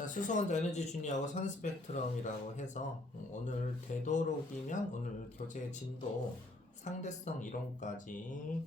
자, 수소원자 에너지 준위하고 산 스펙트럼이라고 해서 오늘 되도록이면 오늘 교재 진도 상대성 이론까지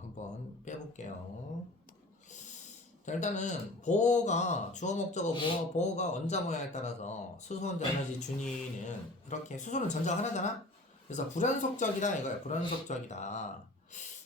한번 빼볼게요. 자, 일단은 보호가 주어 목적어 보호가 원자 모양에 따라서 수소원자 에너지 준위는 이렇게 수소는 전자 하나잖아. 그래서 불연속적이다 이거야. 불연속적이다.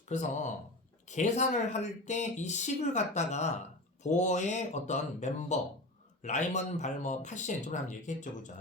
그래서 계산을 할 때 이 식을 갖다가 보어의 어떤 멤버 라이먼, 발머, 파시엔 좀 한번 얘기했죠, 그죠?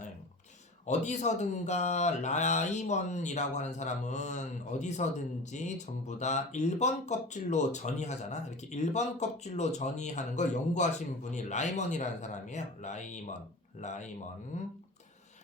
어디서든가 라이먼이라고 하는 사람은 어디서든지 전부 다 1번 껍질로 전이하잖아. 이렇게 1번 껍질로 전이하는 걸 연구하신 분이 라이먼이라는 사람이에요. 라이먼.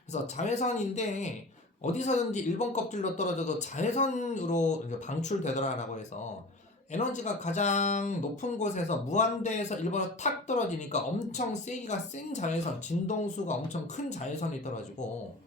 그래서 자외선인데 어디서든지 1번 껍질로 떨어져도 자외선으로 방출되더라라고 해서 에너지가 가장 높은 곳에서 무한대에서 1번으로 탁 떨어지니까 엄청 세기가 센 자외선, 진동수가 엄청 큰 자외선이 떨어지고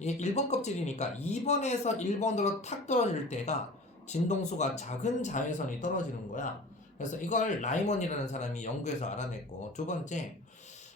이게 1번 껍질이니까 2번에서 1번으로 탁 떨어질 때가 진동수가 작은 자외선이 떨어지는 거야. 그래서 이걸 라이먼이라는 사람이 연구해서 알아냈고, 두 번째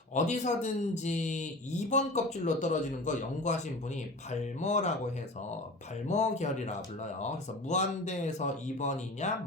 어디서든지 2번 껍질로 떨어지는 거 연구하신 분이 발머라고 해서 발머 계열이라 불러요. 그래서 무한대에서 2번이냐,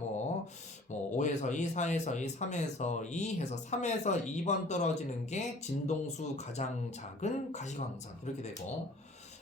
5에서 2, 4에서 2, 3에서 2 해서 3에서 2번 떨어지는 게 진동수 가장 작은 가시광선 이렇게 되고,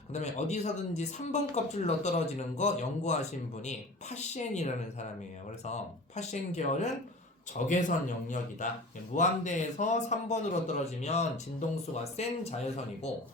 그 다음에 어디서든지 3번 껍질로 떨어지는 거 연구하신 분이 파시엔이라는 사람이에요. 그래서 파시엔 계열은 적외선 영역이다. 무한대에서 3번으로 떨어지면 진동수가 센 자외선이고,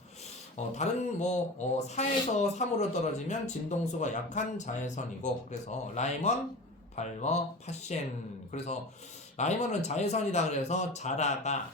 다른 4에서 3으로 떨어지면 진동수가 약한 자외선이고, 그래서 라이먼, 발머, 파시엔. 그래서 라이먼은 자외선이다 그래서 자라가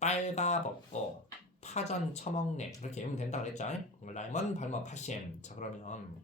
빨가벗고 파전 처먹네 이렇게 외우면 된다 그랬죠. 라이먼, 발머, 파시엔. 자, 그러면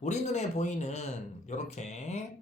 우리 눈에 보이는 요렇게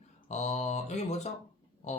여기 뭐죠?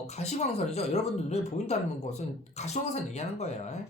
가시광선이죠. 여러분들 눈에 보인다는 것은 가시광선 얘기하는 거예요.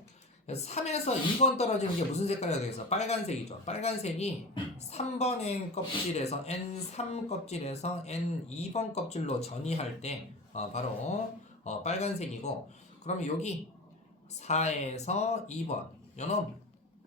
그래서 3에서 2번 떨어지는 게 무슨 색깔이라 되겠어? 빨간색이죠. 빨간색이 3번의 껍질에서 N3 껍질에서 N2번 껍질로 전이할 때 바로 빨간색이고, 그러면 여기 4에서 2번 요놈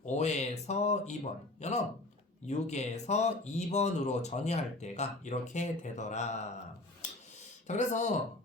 5에서 2번 요놈 6에서 2번으로 전이할 때가 이렇게 되더라. 자, 그래서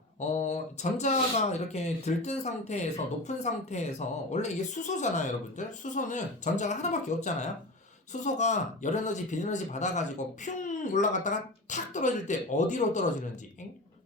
전자가 이렇게 들뜬 상태에서 높은 상태에서 원래 이게 수소잖아요, 여러분들. 수소는 전자가 하나밖에 없잖아요. 수소가 열에너지, 빛에너지 받아가지고 퓨 올라갔다가 탁 떨어질 때 어디로 떨어지는지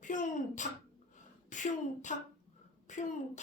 퓨 탁, 퓨 탁, 퓨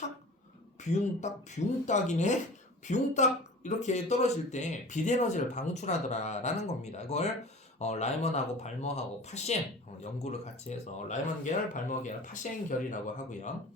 탁, 뷰딱이네. 뷰딱 이렇게 떨어질 때 빛에너지를 방출하더라라는 겁니다. 이걸 라이먼하고 발머하고 파시엔 연구를 같이 해서 라이먼 계열, 발머 계열, 파시엔 계열이라고 하고요.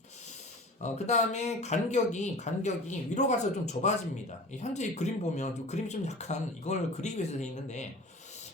그 다음에 간격이 위로 가서 좀 좁아집니다. 현재 이 그림 보면 좀 그림이 좀 약간 이걸 그리기 위해서 되어 있는데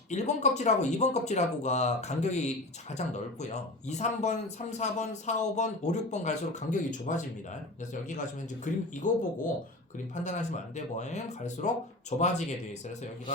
1번 껍질하고 2번 껍질하고가 간격이 가장 넓고요. 2, 3번, 3, 4번, 4, 5번, 5, 6번 갈수록 간격이 좁아집니다. 그래서 여기 가시면 이제 그림 이거 보고 그림 판단하시면 안 되고 갈수록 좁아지게 되어 있어요. 그래서 여기가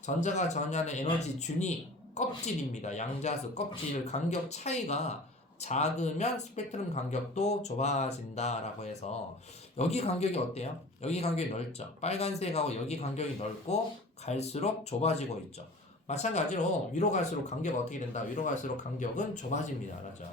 전자가 전하는 에너지 준위 껍질입니다. 양자수 껍질 간격 차이가 작으면 스펙트럼 간격도 좁아진다라고 해서 여기 간격이 어때요? 여기 간격이 넓죠. 빨간색하고 여기 간격이 넓고 갈수록 좁아지고 있죠. 마찬가지로 위로 갈수록 간격이 어떻게 된다? 위로 갈수록 간격은 좁아집니다. 알았죠?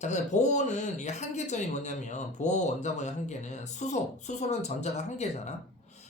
자, 근데 보호는 이게 한계점이 뭐냐면 보호 원자 모양 한계는 수소는 전자가 한 개잖아.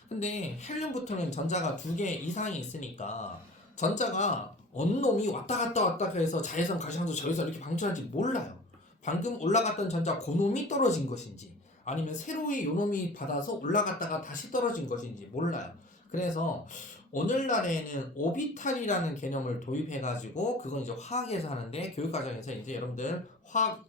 근데 헬륨부터는 전자가 2개 이상이 있으니까 전자가 어느 놈이 왔다 갔다 해서 자외선, 가시광선, 적외선 이렇게 방출하는지 몰라요. 방금 올라갔던 전자 그놈이 떨어진 것인지 아니면 새로이 요놈이 받아서 올라갔다가 다시 떨어진 것인지 몰라요. 그래서 오늘날에는 오비탈이라는 개념을 도입해가지고 그건 이제 화학에서 하는데 교육과정에서 이제 여러분들 화학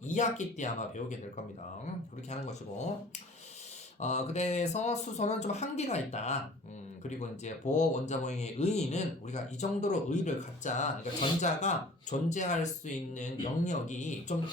2학기 때 아마 배우게 될 겁니다. 그렇게 하는 것이고, 그래서 수소는 좀 한계가 있다. 그리고 이제 보호 원자 모형의 의의는 우리가 이 정도로 의의를 갖자. 그러니까 전자가 존재할 수 있는 영역이 좀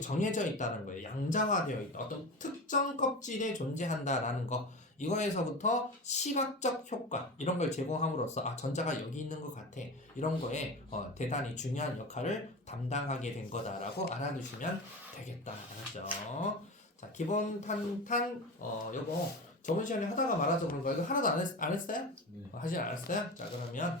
정해져 있다는 거예요. 양자화되어 있다. 어떤 특정 껍질에 존재한다라는 거. 이거에서부터 시각적 효과 이런 걸 제공함으로써 전자가 여기 있는 것 같아. 이런 거에 대단히 중요한 역할을 담당하게 된 거다라고 알아두시면 되겠다. 알았죠? 자, 기본 탄탄 요거 저번 시간에 하다가 말아서 그런 거예요. 이거 하나도 안 했어요? 하진 않았어요? 자 그러면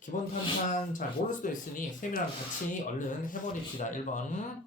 기본 탄탄 잘 모를 수도 있으니 쌤이랑 같이 얼른 해버립시다. 1번.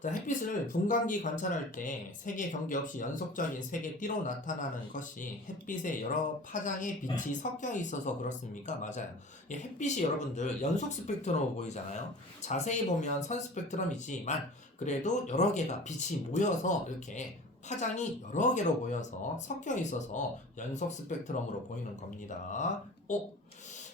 자, 햇빛을 분광기 관찰할 때 색의 경계 없이 연속적인 색의 띠로 나타나는 것이 햇빛의 여러 파장의 빛이 섞여 있어서 그렇습니까? 맞아요. 이 햇빛이 여러분들 연속 스펙트럼으로 보이잖아요. 자세히 보면 선 스펙트럼이지만 그래도 여러 개가 빛이 모여서 이렇게 파장이 여러 개로 모여서 섞여 있어서 연속 스펙트럼으로 보이는 겁니다.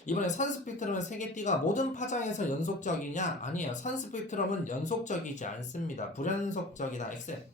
이번에 선 스펙트럼의 세개띠가 모든 파장에서 연속적이냐? 아니에요. 선 스펙트럼은 연속적이지 않습니다. 불연속적이다. X.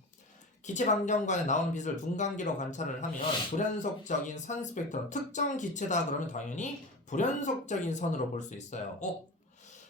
기체 반경관에 나온 빛을 분광기로 관찰을 하면 불연속적인 선 스펙트럼 특정 기체다 그러면 당연히 불연속적인 선으로 볼 수 있어요.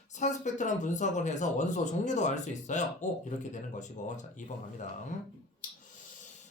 선 스펙트럼 분석을 해서 원소 종류도 알 수 있어요. 이렇게 되는 것이고. 자, 2번 갑니다.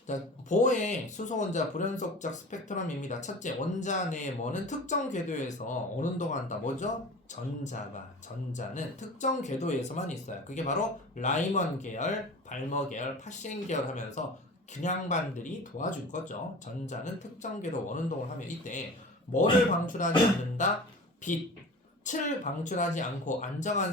자, 보의 수소원자 불연속적 스펙트럼입니다. 첫째, 원자 내 뭐는 특정 궤도에서 어느 동안다. 뭐죠? 전자는 특정 궤도에서만 있어요. 그게 바로 라이먼 계열, 발머 계열, 파시엔 계열 하면서 균양반들이 도와줄 거죠. 전자는 특정 궤도 원운동을 하면 이때 뭐를 방출하지 않는다? 빛을 방출하지 않고 안정한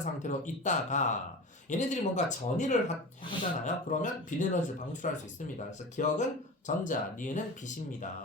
상태로 있다가 얘네들이 뭔가 전이를 하잖아요. 그러면 빛 에너지를 방출할 수 있습니다. 그래서 기억은 전자, 니은은 빛입니다.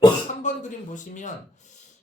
3번 그림 보시면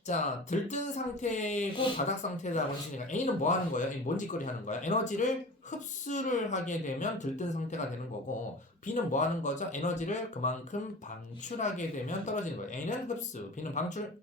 자 들뜬 상태고 바닥 상태라고 하시니까 A는 뭐 하는 거예요? 뭔 짓거리 하는 거예요? 에너지를 흡수를 하게 되면 들뜬 상태가 되는 거고 B는 뭐 하는 거죠? 에너지를 그만큼 방출하게 되면 떨어지는 거예요. A는 흡수, B는 방출.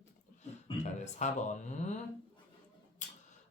자, 4번.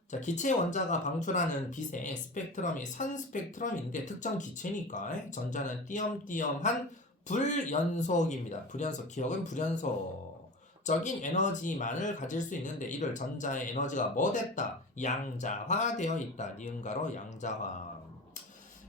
자, 기체 원자가 방출하는 빛의 스펙트럼이 선 스펙트럼인데 특정 기체니까 전자는 띄엄띄엄한 불연속입니다. 불연속, 기억은 불연속적인 에너지만을 가질 수 있는데 이를 전자의 에너지가 뭐 됐다? 양자화되어 있다. 니은가로 양자화.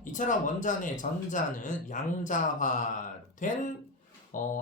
이처럼 원자 내 전자는 양자화된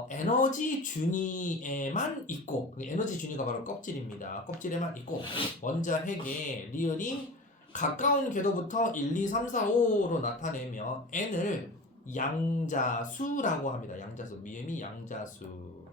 에너지 준위에만 있고 에너지 준위가 바로 껍질입니다. 껍질에만 있고 원자 핵의 리을이 가까운 궤도부터 1, 2, 3, 4, 5로 나타내며 n을 양자수라고 합니다. 양자수, 미음이 양자수.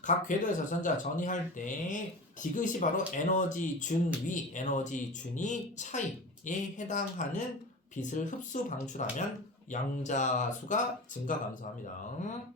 각 궤도에서 전자 전이할 때 디귿이 바로 에너지 준위, 에너지 준위 차이에 해당하는 빛을 흡수 방출하면 양자수가 증가 감소합니다.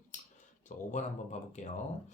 5번 한번 봐볼게요.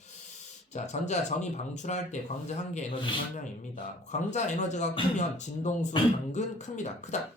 자, 전자 전이 방출할 때 광자 한 개 에너지 설명입니다. 광자 에너지가 크면 진동수 당근 큽니다. 크다.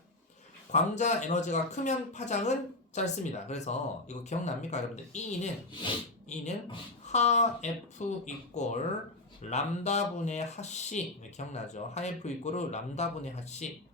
광자 에너지가 크면 파장은 짧습니다. 그래서 이거 기억납니까, 여러분들? E는 하 F 이꼴 람다분의 하C 기억나죠? 하 F 이꼴 람다분의 하C.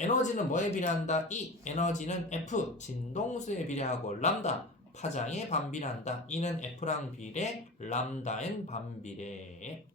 에너지는 뭐에 비례한다? E. 에너지는 F 진동수에 비례하고 람다 파장에 반비례한다. E는 F랑 비례, 람다엔 반비례.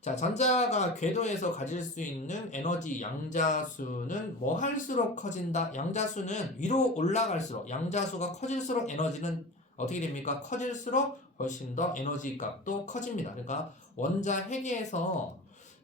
자, 전자가 궤도에서 가질 수 있는 에너지 양자수는 뭐 할수록 커진다? 양자수는 위로 올라갈수록 양자수가 커질수록 에너지는 어떻게 됩니까? 커질수록 훨씬 더 에너지 값도 커집니다. 그러니까 원자 핵에서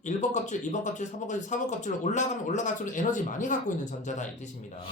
1번 껍질, 2번 껍질, 3번 껍질, 4번 껍질로 올라가면 올라갈수록 에너지 많이 갖고 있는 전자다 이 뜻입니다.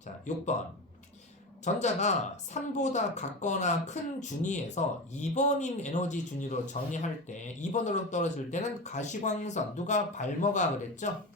자, 6번. 전자가 3보다 같거나 큰 준위에서 2번인 에너지 준위로 전이할 때 2번으로 떨어질 때는 가시광선. 누가 발머가 그랬죠?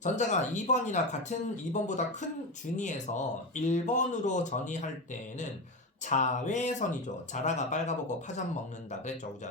전자가 2번이나 같은 2번보다 큰 준위에서 1번으로 전이할 때는 자외선이죠. 자라가 빨가보고 파전 먹는다 그랬죠. 그죠?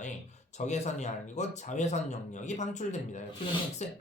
적외선이 아니고 자외선 영역이 방출됩니다. 틀린 X.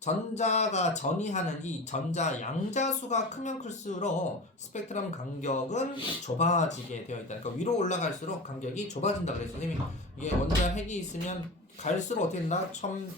전자가 전이하는 이 전자 양자수가 크면 클수록 스펙트럼 간격은 좁아지게 되어 있다. 그러니까 위로 올라갈수록 간격이 좁아진다 그랬어요. 선생님, 이게 원자 핵이 있으면 갈수록 어떻게 된다? 참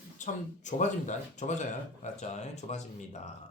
좁아집니다. 좁아져요. 맞죠? 좁아집니다.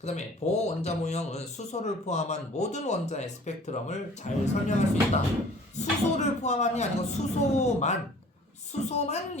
그 다음에 보원자 모형은 수소를 포함한 모든 원자의 스펙트럼을 잘 설명할 수 있다. 수소를 포함한이 아니고 수소만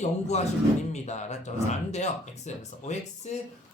연구하신 분입니다. 알았죠? 그래서 안 돼요. X. 그래서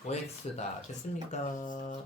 OX다. 됐습니까?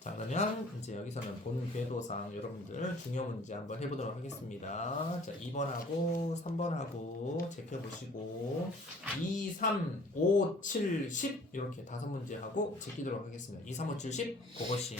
자, 자, 그러면 이제 여기서는 본 궤도상 여러분들 중요 문제 한번 해보도록 하겠습니다. 자, 2번하고 3번하고 제껴보시고 2, 3, 5, 7, 10 이렇게 5문제 하고 제끼도록 하겠습니다. 2, 3, 5, 7, 10 그것이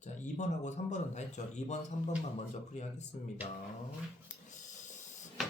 자, 2번하고 3번은 다 했죠. 2번, 3번만 먼저 풀이하겠습니다.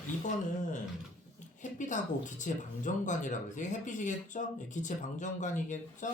2번은 햇빛하고 기체 방정관이라고 그래서 햇빛이겠죠? 기체 방정관이겠죠?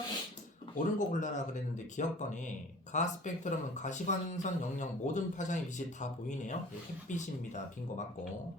옳은 거 골라라 그랬는데 기억번에 가 스펙트럼은 가시방선 영역 모든 파장의 빛이 다 보이네요. 햇빛입니다. 빈 거 맞고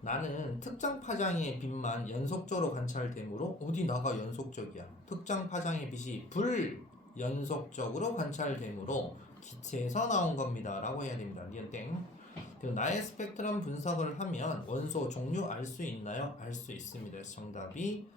나는 특정 파장의 빛만 연속적으로 관찰되므로 어디 나가 연속적이야. 특정 파장의 빛이 불연속적으로 관찰되므로 기체에서 나온 겁니다. 라고 해야 됩니다. 니은땡. 그리고 나의 스펙트럼 분석을 하면 원소 종류 알 수 있나요? 알 수 있습니다. 그래서 정답이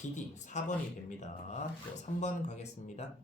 DD 4번이 됩니다. 또 3번 가겠습니다.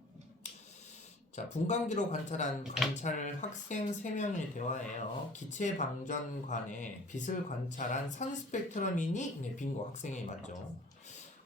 자, 분광기로 관찰한 관찰 학생 3명의 대화예요. 기체 방전관에 빛을 관찰한 선 스펙트럼이니 네, 빙고 학생이 맞죠.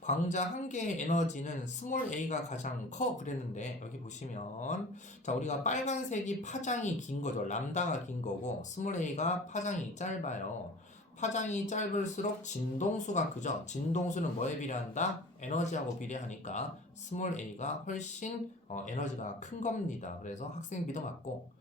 광자 한 개의 에너지는 스몰 a가 가장 커 그랬는데 여기 보시면 자 우리가 빨간색이 파장이 긴 거죠. 람다가 긴 거고 스몰 a가 파장이 짧아요. 파장이 짧을수록 진동수가 크죠. 진동수는 뭐에 비례한다? 에너지하고 비례하니까 스몰 a가 훨씬 에너지가 큰 겁니다. 그래서 학생 B도 맞고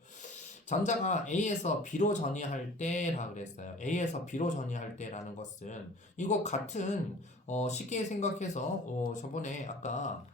전자가 A에서 B로 전이할 때라 그랬어요. A에서 B로 전이할 때라는 것은 이거 같은 쉽게 생각해서 저번에 아까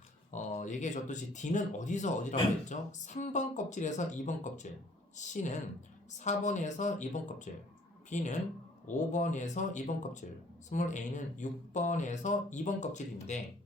얘기해 줬듯이 D는 어디서 어디라고 했죠? 3번 껍질에서 2번 껍질, C는 4번에서 2번 껍질, B는 5번에서 2번 껍질, 스몰 a는 6번에서 2번 껍질인데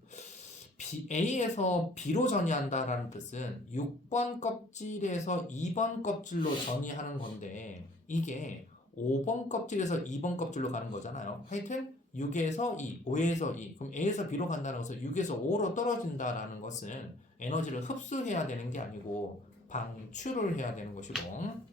A에서 B로 전이한다라는 뜻은 6번 껍질에서 2번 껍질로 전이하는 건데 이게 5번 껍질에서 2번 껍질로 가는 거잖아요. 하여튼 6에서 2, 5에서 2 그럼 A에서 B로 간다는 것은 6에서 5로 떨어진다라는 것은 에너지를 흡수해야 되는 게 아니고 방출을 해야 되는 것이고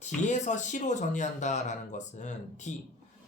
D에서 C로 전이한다라는 것은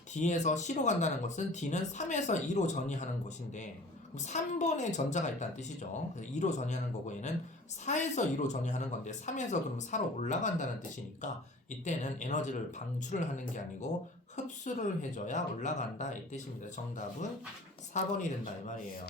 D에서 C로 간다는 것은 D는 3에서 2로 전이하는 것인데 3번에 전자가 있다는 뜻이죠. 2로 전이하는 거고 얘는 4에서 2로 전이하는 건데 3에서 그럼 4로 올라간다는 뜻이니까 이때는 에너지를 방출을 하는 게 아니고 흡수를 해줘야 올라간다 이 뜻입니다. 정답은 4번이 된다 이 말이에요.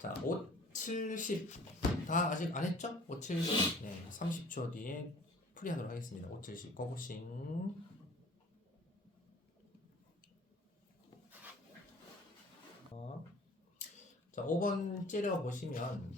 자, 5, 70 다 아직 안 했죠? 5, 70 네, 30초 뒤에 풀이하도록 하겠습니다. 5, 70 고고싱 자, 5번 째려보시면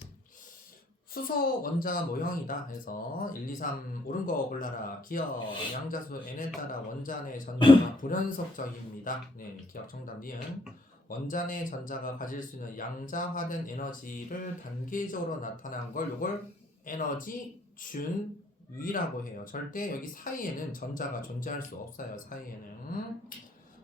수소 원자 모형이다 해서 1, 2, 3 옳은 거 골라라. 기억 양자수 n에 따라 원자 내 전자가 불연속적입니다. 네, 기억 정답 니은 원자 내 전자가 가질 수 있는 양자화된 에너지를 단계적으로 나타난 걸 요걸 에너지 준위라고 해요. 절대 여기 사이에는 전자가 존재할 수 없어요. 사이에는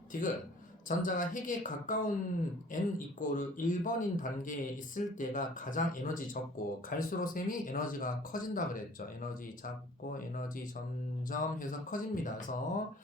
디귿 전자가 핵에 가까운 n 이꼬르 1번인 단계에 있을 때가 가장 에너지 적고 갈수록 셈이 에너지가 커진다 그랬죠. 에너지 작고 에너지 점점 해서 커집니다. 그래서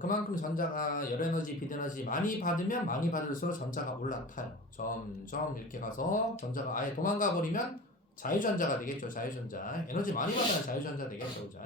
그만큼 전자가 열에너지, 빛에너지 많이 받으면 많이 받을수록 전자가 올라타요. 점점 이렇게 가서 전자가 아예 도망가 버리면 자유전자가 되겠죠. 자유전자. 에너지 많이 받아야 자유전자 되겠죠. 그죠?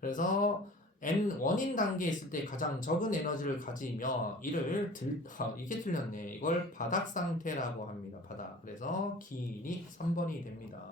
그래서 N1인 단계에 있을 때 가장 적은 에너지를 가지며 이게 틀렸네. 이걸 바닥 상태라고 합니다. 바닥. 그래서 기인이 3번이 됩니다.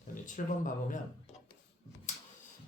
그다음에 7번 봐보면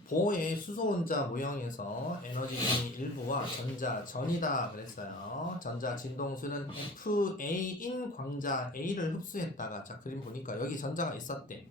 보호의 수소원자 모형에서 에너지의 일부와 전자 전이다 그랬어요. 전자 진동수는 FA인 광자 A를 흡수했다가 자 그림 보니까 여기 전자가 있었대.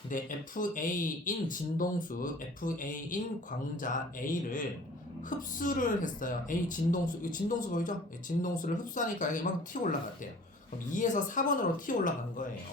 근데 FA인 진동수, FA인 광자 A를 흡수를 했어요. A 진동수, 이 진동수 보이죠? 진동수를 흡수하니까 이만큼 튀어 올라갔대요. 그럼 2에서 4번으로 튀어 올라간 거예요.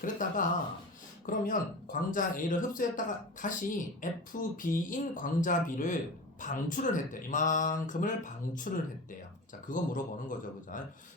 그랬다가 그러면 광자 A를 흡수했다가 다시 FB인 광자 B를 방출을 했대요. 이만큼을 방출을 했대요. 자, 그거 물어보는 거죠, 그죠?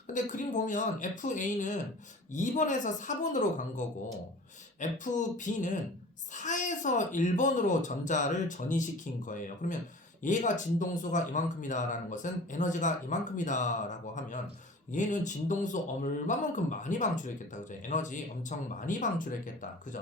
근데 그림 보면 FA는 2번에서 4번으로 간 거고 FB는 4에서 1번으로 전자를 전이시킨 거예요. 그러면 얘가 진동수가 이만큼이다 라는 것은 에너지가 이만큼이다 라고 하면 얘는 진동수 얼마만큼 많이 방출했겠다, 그죠? 에너지 엄청 많이 방출했겠다, 그죠?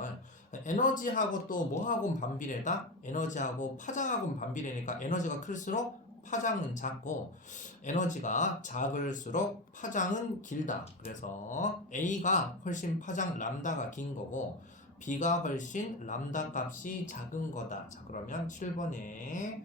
에너지하고 또 뭐하고 반비례다? 에너지하고 파장하고 반비례니까 에너지가 클수록 파장은 작고 에너지가 작을수록 파장은 길다. 그래서 A가 훨씬 파장 람다가 긴 거고 B가 훨씬 람다 값이 작은 거다. 자, 그러면 7번에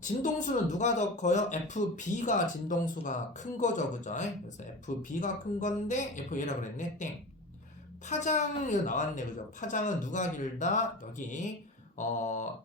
진동수는 누가 더 커요? FB가 진동수가 큰 거죠, 그죠? 그래서 FB가 큰 건데 FA라 그랬네, 땡. 파장이 나왔네, 그죠? 파장은 누가 길다? 여기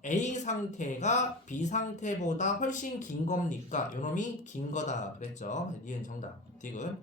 A 상태가 B 상태보다 훨씬 긴 겁니까? 요놈이 긴 거다 그랬죠? 니은 정답. 디귿.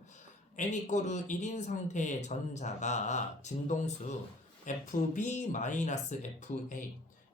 n 이꼬르 1인 상태의 전자가 진동수 FB-FA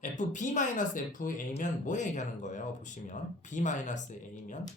FB-FA면 뭐 얘기하는 거예요? 보시면 B-A면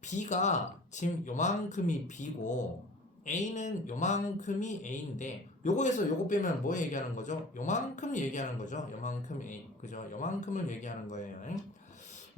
B가 지금 요만큼이 B고 A는 요만큼이 A인데 요거에서 요거 빼면 뭐 얘기하는 거죠? 요만큼 얘기하는 거죠. 요만큼 A. 그죠? 요만큼을 얘기하는 거예요.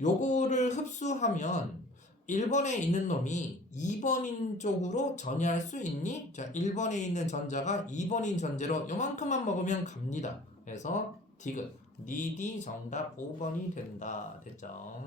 요거를 흡수하면 1번에 있는 놈이 2번인 쪽으로 전이할 수 있니? 자, 1번에 있는 전자가 2번인 전제로 요만큼만 먹으면 갑니다. 그래서 디귿. 니디 정답 5번이 된다. 됐죠?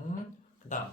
그 다음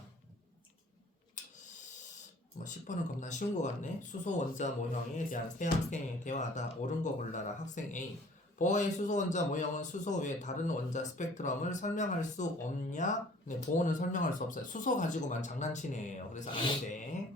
뭐 10번은 겁나 쉬운 것 같네. 수소 원자 모형에 대한 세 학생의 대화다. 옳은 거 골라라. 학생 A. 보어의 수소 원자 모형은 수소 외 다른 원자 스펙트럼을 설명할 수 없냐? 네, 보어는 설명할 수 없어요. 수소 가지고만 장난치네요. 그래서 아닌데.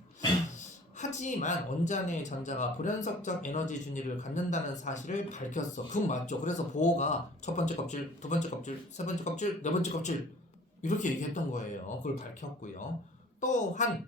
하지만 원자 내 전자가 불연속적 에너지 준위를 갖는다는 사실을 밝혔어. 그건 맞죠. 그래서 보어가 첫 번째 껍질, 두 번째 껍질, 세 번째 껍질, 네 번째 껍질 이렇게 얘기했던 거예요. 그걸 밝혔고요. 또한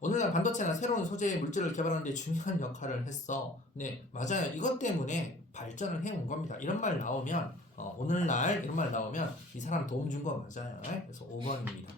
오늘날 반도체나 새로운 소재의 물질을 개발하는 데 중요한 역할을 했어. 네, 맞아요. 이것 때문에 발전을 해온 겁니다. 이런 말 나오면 오늘날 이런 말 나오면 이 사람 도움 준 거 맞아요. 그래서 5번입니다.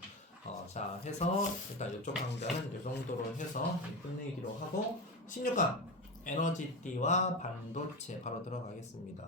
자, 해서 일단 이쪽 강좌는 이 정도로 해서 끝내기로 하고 16강 에너지띠와 반도체 바로 들어가겠습니다.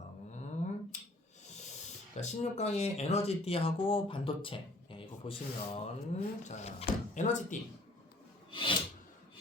자, 16강의 에너지띠하고 반도체 이거 보시면 자, 에너지띠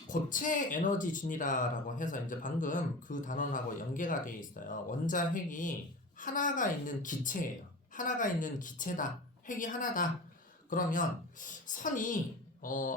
고체 에너지 준이라고 해서 이제 방금 그 단원하고 연계가 되어 있어요. 원자 핵이 하나가 있는 기체예요. 하나가 있는 기체다. 핵이 하나다. 그러면 선이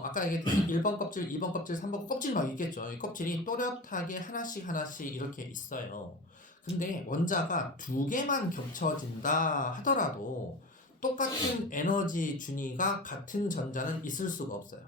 아까 얘기했듯이 1번 껍질, 2번 껍질, 3번 껍질 막 있겠죠. 이 껍질이 또렷하게 하나씩 이렇게 있어요. 근데 원자가 두 개만 겹쳐진다 하더라도 똑같은 에너지 준위가 같은 전자는 있을 수가 없어요.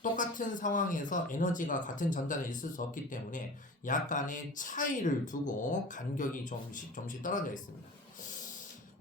똑같은 상황에서 에너지가 같은 전자는 있을 수 없기 때문에 약간의 차이를 두고 간격이 조금씩 떨어져 있습니다.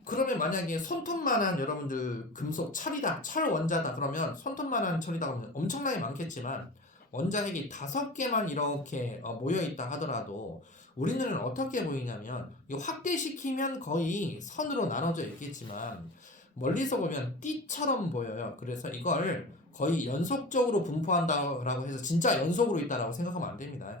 그러면 만약에 손톱만한 여러분들 금속 철이다, 철 원자다 그러면 손톱만한 철이다 그러면 엄청나게 많겠지만 원자 핵이 5개만 이렇게 모여 있다 하더라도 우리 눈에는 어떻게 보이냐면 이거 확대시키면 거의 선으로 나눠져 있겠지만 멀리서 보면 띠처럼 보여요. 그래서 이걸 거의 연속적으로 분포한다라고 해서 진짜 연속으로 있다라고 생각하면 안 됩니다.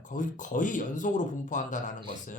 거의 연속으로 분포한다라는 것은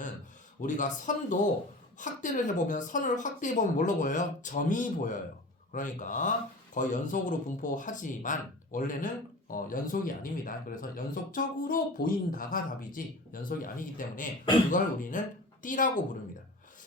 우리가 선도 확대를 해보면 선을 확대해보면 뭘로 보여요? 점이 보여요. 그러니까 거의 연속으로 분포하지만 원래는 연속이 아닙니다. 그래서 연속적으로 보인다가 답이지 연속이 아니기 때문에 이걸 우리는 띠라고 부릅니다.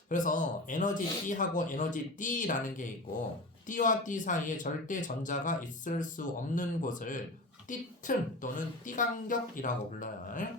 그래서 에너지 T하고 에너지 D라는 게 있고 T와 T 사이에 절대 전자가 있을 수 없는 곳을 T틈 또는 T간격이라고 불러요.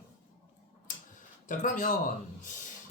자, 그러면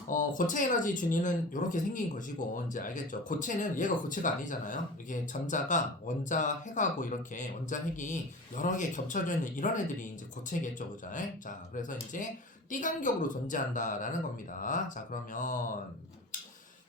고체 에너지 준위는 이렇게 생긴 것이고 이제 알겠죠? 고체는 얘가 고체가 아니잖아요. 이게 전자가 원자 핵하고 이렇게 원자 핵이 여러 개 겹쳐져 있는 이런 애들이 이제 고체겠죠, 그죠? 자, 그래서 이제 T간격으로 존재한다라는 겁니다. 자, 그러면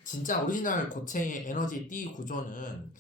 진짜 오리지널 고체의 에너지 T 구조는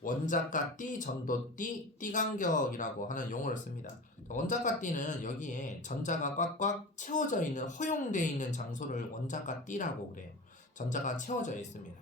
원자가 T 전도 T, T간격이라고 하는 용어를 씁니다. 원자가 T는 여기에 전자가 꽉꽉 채워져 있는 허용되어 있는 장소를 원자가 T라고 그래요. 전자가 채워져 있습니다.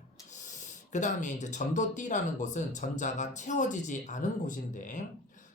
그 다음에 이제 전도 T라는 곳은 전자가 채워지지 않은 곳인데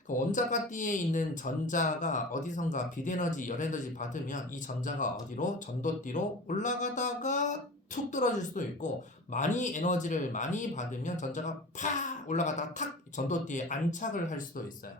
그 원자가 T에 있는 전자가 어디선가 빛에너지, 열에너지 받으면 이 전자가 어디로? 전도 T로 올라가다가 툭 떨어질 수도 있고 많이 에너지를 많이 받으면 전자가 팍 올라가다가 탁 전도띠에 안착을 할 수도 있어요.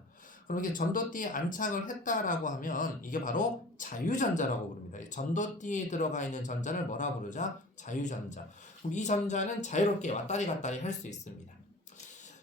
그럼 이렇게 전도띠에 안착을 했다라고 하면 이게 바로 자유전자라고 부릅니다. 전도띠에 들어가 있는 전자를 뭐라 부르자? 자유전자. 그럼 이 전자는 자유롭게 왔다리 갔다리 할 수 있습니다.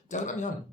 자, 그러면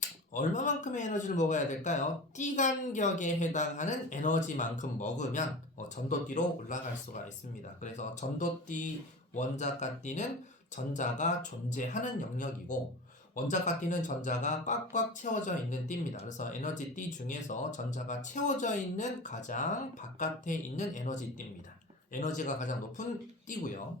얼마만큼의 에너지를 먹어야 될까요? 띠 간격에 해당하는 에너지만큼 먹으면 전도띠로 올라갈 수가 있습니다. 그래서 전도띠, 원자가띠는 전자가 존재하는 영역이고, 원자가띠는 전자가 꽉꽉 채워져 있는 띠입니다. 그래서 에너지 띠 중에서 전자가 채워져 있는 가장 바깥에 있는 에너지 띠입니다. 에너지가 가장 높은 띠고요.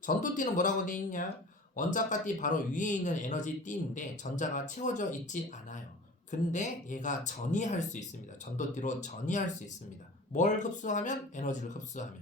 전도띠는 뭐라고 돼 있냐? 원자가띠 바로 위에 있는 에너지 띠인데 전자가 채워져 있지 않아요. 근데 얘가 전이할 수 있습니다. 전도띠로 전이할 수 있습니다. 뭘 흡수하면? 에너지를 흡수하면.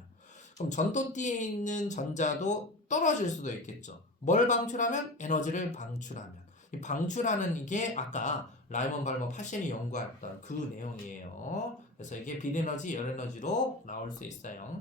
그럼 전도띠에 있는 전자도 떨어질 수도 있겠죠. 뭘 방출하면? 에너지를 방출하면. 이 방출하는 이게 아까 라이먼 발머 파셴이 연구했던 그 내용이에요. 그래서 이게 빛에너지, 열에너지로 나올 수 있어요.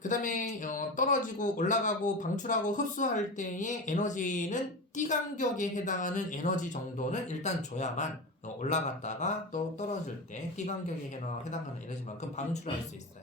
그 다음에 떨어지고 올라가고 방출하고 흡수할 때의 에너지는 띠 간격에 해당하는 에너지 정도는 일단 줘야만 올라갔다가 또 떨어질 때 띠 간격에 해당하는 에너지만큼 방출할 수 있어요.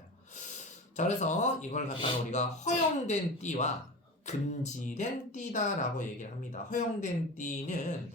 자, 그래서 이걸 갖다가 우리가 허용된 띠와 금지된 띠다라고 얘기를 합니다. 허용된 띠는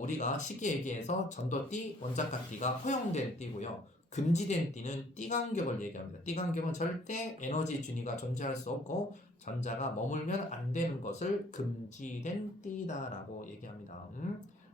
우리가 쉽게 얘기해서 전도띠, 원자가띠가 허용된 띠고요. 금지된 띠는 띠 간격을 얘기합니다. 띠 간격은 절대 에너지 준위가 존재할 수 없고 전자가 머물면 안 되는 것을 금지된 띠다라고 얘기합니다.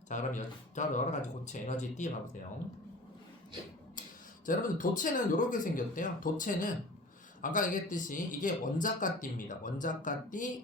자, 그럼 여러 가지 고체 에너지 띠 봐보세요. 자, 여러분 도체는 이렇게 생겼대요. 도체는 아까 얘기했듯이 이게 원자가띠입니다.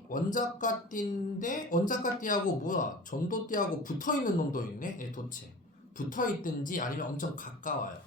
원자가띠인데 원자가띠하고 뭐야? 전도띠하고 붙어있는 놈도 있네. 예, 도체. 붙어있든지 아니면 엄청 가까워요.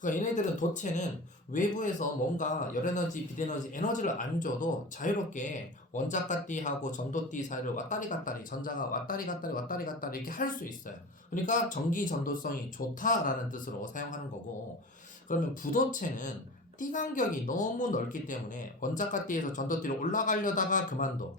그러니까 얘네들은 도체는 외부에서 뭔가 열에너지, 빛에너지, 에너지를 안 줘도 자유롭게 원자가띠하고 전도띠 사이를 왔다리 갔다리, 전자가 왔다리 갔다리 이렇게 할 수 있어요. 그러니까 전기 전도성이 좋다라는 뜻으로 사용하는 거고, 그러면 부도체는 띠 간격이 너무 넓기 때문에 원자가띠에서 전도띠로 올라가려다가 그만두고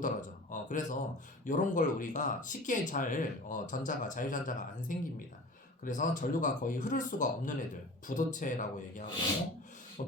떨어져. 그래서 이런 걸 우리가 쉽게 잘 자유전자가 안 생깁니다. 그래서 전류가 거의 흐를 수가 없는 애들 부도체라고 얘기하고,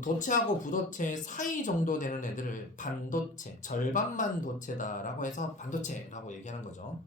도체하고 부도체 사이 정도 되는 애들을 반도체, 절반만 도체다라고 해서 반도체라고 얘기하는 거죠.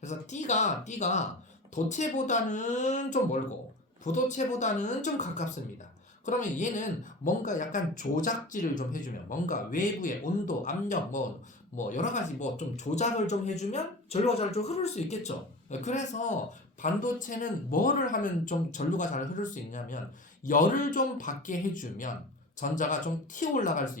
그래서 띠가 도체보다는 좀 멀고 부도체보다는 좀 가깝습니다. 그러면 얘는 뭔가 약간 조작질을 좀 해주면, 뭔가 외부의 온도, 압력, 뭐 여러 가지 좀 조작을 좀 해주면 전류가 잘 좀 흐를 수 있겠죠. 그래서 반도체는 뭐를 하면 좀 전류가 잘 흐를 수 있냐면 열을 좀 받게 해주면 전자가 좀 튀어 올라갈 수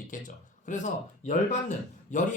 있겠죠. 그래서 열이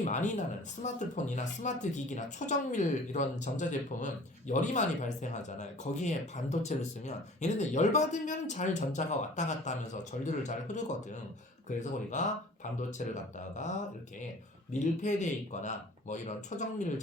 많이 나는 스마트폰이나 스마트 기기나 초정밀 이런 전자제품은 열이 많이 발생하잖아요. 거기에 반도체를 쓰면 얘네들 열 받으면 잘 전자가 왔다 갔다 하면서 전류를 잘 흐르거든. 그래서 우리가 반도체를 갖다가 이렇게 밀폐되어 있거나 뭐 이런 초정밀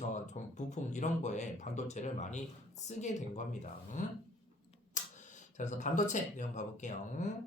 부품 이런 거에 반도체를 많이 쓰게 된 겁니다. 자, 그래서 반도체 내용 가볼게요.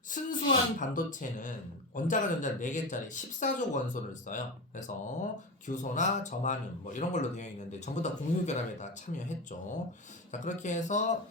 순수한 반도체는 원자가 전자 4개짜리 14족 원소를 써요. 그래서 규소나 저마늄 뭐 이런 걸로 되어 있는데 전부 다 공유결합에 다 참여했죠. 자, 그렇게 해서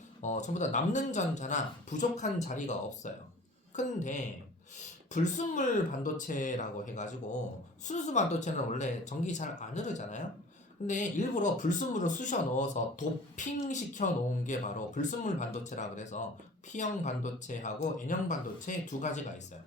전부 다 남는 전자나 부족한 자리가 없어요. 근데 불순물 반도체라고 해가지고 순수 반도체는 원래 전기 잘 안 흐르잖아요. 근데 일부러 불순물을 쑤셔 넣어서 도핑 시켜 놓은 게 바로 불순물 반도체라 그래서 P형 반도체하고 N형 반도체 두 가지가 있어요.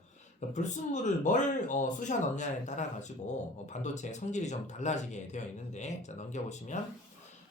불순물을 뭘 쑤셔 넣냐에 따라 가지고 반도체의 성질이 좀 달라지게 되어 있는데, 자, 넘겨보시면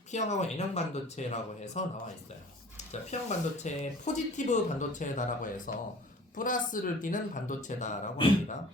P형하고 N형 반도체라고 해서 나와 있어요. 자, P형 반도체 포지티브 반도체다라고 해서 플러스를 띠는 반도체다라고 합니다.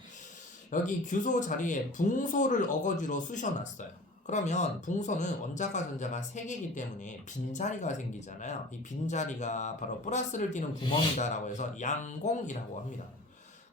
여기 규소 자리에 붕소를 어거지로 쑤셔놨어요. 그러면 붕소는 원자가 전자가 3개이기 때문에 빈자리가 생기잖아요. 이 빈자리가 바로 플러스를 띠는 구멍이다라고 해서 양공이라고 합니다.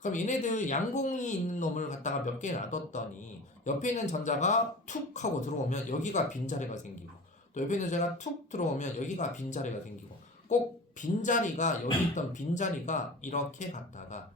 그럼 얘네들 양공이 있는 놈을 갖다가 몇 개 놔뒀더니 옆에 있는 전자가 툭 하고 들어오면 여기가 빈자리가 생기고, 또 옆에 있는 전자가 툭 들어오면 여기가 빈자리가 생기고, 꼭 빈자리가 여기 있던 빈자리가 이렇게 갔다가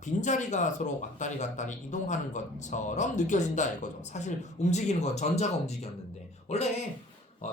빈자리가 서로 왔다리 갔다리 이동하는 것처럼 느껴진다 이거죠. 사실 움직이는 건 전자가 움직였는데 원래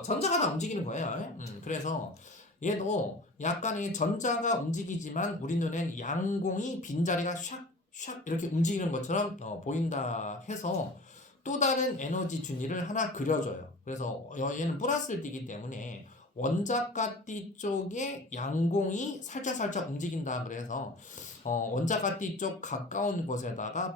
전자가 다 움직이는 거예요. 그래서 얘도 약간의 전자가 움직이지만 우리 눈엔 양공이 빈자리가 샥샥 이렇게 움직이는 것처럼 보인다 해서 또 다른 에너지 준위를 하나 그려줘요. 그래서 얘는 플러스를 띠기 때문에 원자가 띠 쪽에 양공이 살짝살짝 움직인다 그래서 원자가 띠 쪽 가까운 곳에다가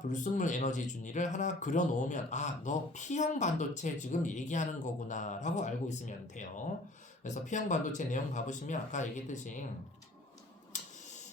불순물 에너지 준위를 하나 그려 놓으면 아, 너 P형 반도체 지금 얘기하는 거구나 라고 알고 있으면 돼요. 그래서 P형 반도체 내용 봐보시면 아까 얘기했듯이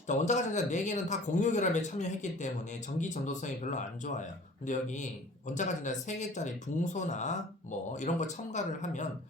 원자가 전자 4개는 다 공유 결합에 참여했기 때문에 전기 전도성이 별로 안 좋아요. 근데 여기 원자가 전자 3개짜리 붕소나 뭐 이런 거 첨가를 하면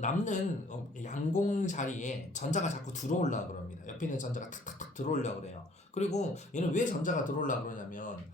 남는 양공 자리에 전자가 자꾸 들어올라 그럽니다. 옆에 있는 전자가 탁탁탁 들어올라 그래요. 그리고 얘는 왜 전자가 들어올라 그러냐면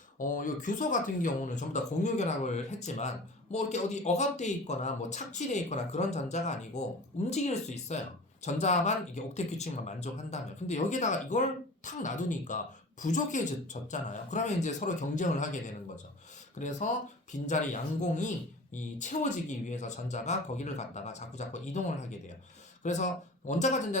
요 규소 같은 경우는 전부 다 공유 결합을 했지만 뭐 이렇게 어디 억압돼 있거나 뭐 착취돼 있거나 그런 전자가 아니고 움직일 수 있어요. 전자만 이게 옥텟 규칙만 만족한다면. 근데 여기다가 이걸 탁 놔두니까 부족해졌잖아요. 그러면 이제 서로 경쟁을 하게 되는 거죠. 그래서 빈자리 양공이 이 채워지기 위해서 전자가 거기를 갖다가 자꾸 이동을 하게 돼요. 그래서 원자가 전자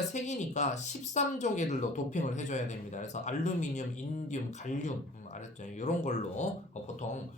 3개니까 13족 애들도 도핑을 해줘야 됩니다. 그래서 알루미늄, 인디움, 갈륨 알았죠? 이런 걸로 보통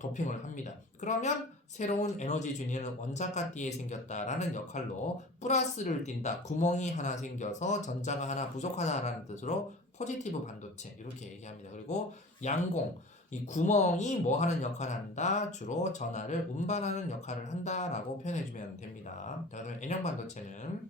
도핑을 합니다. 그러면 새로운 에너지 준위는 원자가 띠에 생겼다라는 역할로 플러스를 띈다. 구멍이 하나 생겨서 전자가 하나 부족하다라는 뜻으로 포지티브 반도체 이렇게 얘기합니다. 그리고 양공 이 구멍이 뭐 하는 역할을 한다? 주로 전하를 운반하는 역할을 한다라고 표현해주면 됩니다. 그다음에 N형 반도체는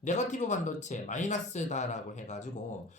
네거티브 반도체 마이너스다라고 해가지고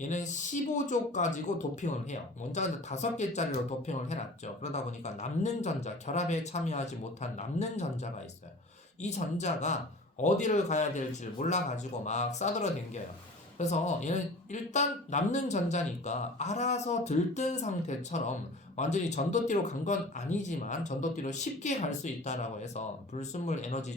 얘는 15조 가지고 도핑을 해요. 원자가 5개짜리로 도핑을 해놨죠. 그러다 보니까 남는 전자, 결합에 참여하지 못한 남는 전자가 있어요. 이 전자가 어디를 가야 될지 몰라가지고 막 싸돌아댕겨요. 그래서 얘는 일단 남는 전자니까 알아서 들뜬 상태처럼 완전히 전도띠로 간 건 아니지만 전도띠로 쉽게 갈 수 있다라고 해서 불순물 에너지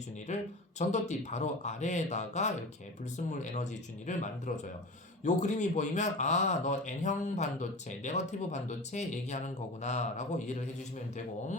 준위를 전도띠 바로 아래에다가 이렇게 불순물 에너지 준위를 만들어줘요. 요 그림이 보이면 아, 너 N형 반도체, 네거티브 반도체 얘기하는 거구나 라고 이해를 해주시면 되고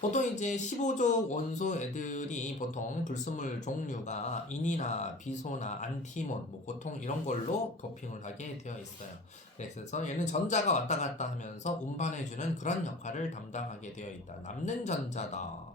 보통 이제 15족 원소 애들이 보통 불순물 종류가 인이나 비소나 안티몬 뭐 보통 이런 걸로 도핑을 하게 되어 있어요. 그래서 얘는 전자가 왔다 갔다 하면서 운반해주는 그런 역할을 담당하게 되어 있다. 남는 전자다.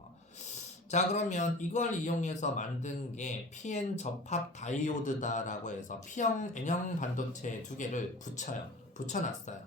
자, 그러면 이걸 이용해서 만든 게 PN 접합 다이오드다라고 해서 P형, N형 반도체 2개를 붙여놨어요.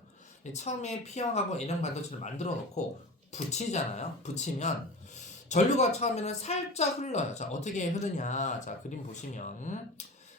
처음에 P형하고 N형 반도체를 만들어 놓고 붙이잖아요. 붙이면 전류가 처음에는 살짝 흘러요. 자, 어떻게 흐르냐? 자, 그림 보시면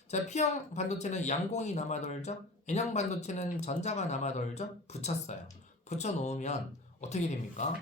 자, P형 반도체는 양공이 남아돌죠. N형 반도체는 전자가 남아돌죠. 붙였어요. 붙여 놓으면 어떻게 됩니까?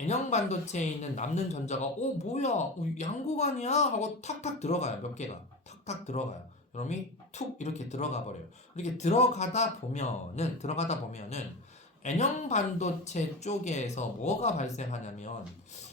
N형 반도체에 있는 남는 전자가 뭐야? 양공 아니야? 하고 탁탁 들어가요. 몇 개가 탁탁 들어가요. 그러면 툭 이렇게 들어가 버려요. 이렇게 들어가다 보면은 N형 반도체 쪽에서 뭐가 발생하냐면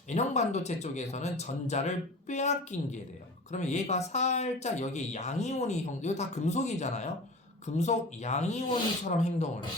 N형 반도체 쪽에서는 전자를 빼앗긴 게 돼요. 그러면 얘가 살짝 여기 양이온이 이거 다 금속이잖아요. 금속 양이온처럼 행동을 해요.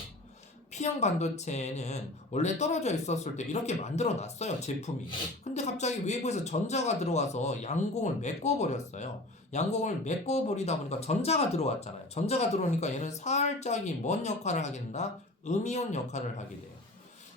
P형 반도체는 원래 떨어져 있었을 때 이렇게 만들어 놨어요, 제품이. 근데 갑자기 외부에서 전자가 들어와서 양공을 메꿔버렸어요. 양공을 메꿔버리다 보니까 전자가 들어왔잖아요. 전자가 들어오니까 얘는 살짝이 뭔 역할을 하게 된다? 음이온 역할을 하게 돼요.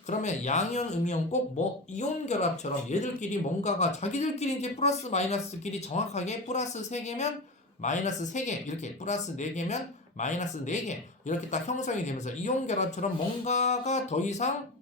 그러면 양이온, 음이온 꼭 뭐 이온 결합처럼 얘들끼리 뭔가가 자기들끼리 이제 플러스 마이너스끼리 정확하게 플러스 3개면 마이너스 3개 이렇게 플러스 4개면 마이너스 4개 이렇게 딱 형성이 되면서 이온 결합처럼 뭔가가 더 이상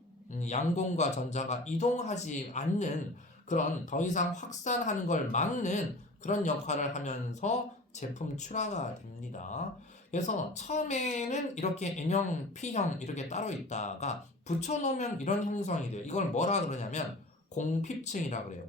양공과 전자가 이동하지 않는 그런 더 이상 확산하는 걸 막는 그런 역할을 하면서 제품 출하가 됩니다. 그래서 처음에는 이렇게 N형, P형 이렇게 따로 있다가 붙여놓으면 이런 형성이 돼요. 이걸 뭐라 그러냐면 공핍층이라 그래요.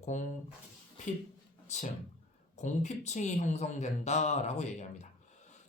공핍층이 형성된다라고 얘기합니다.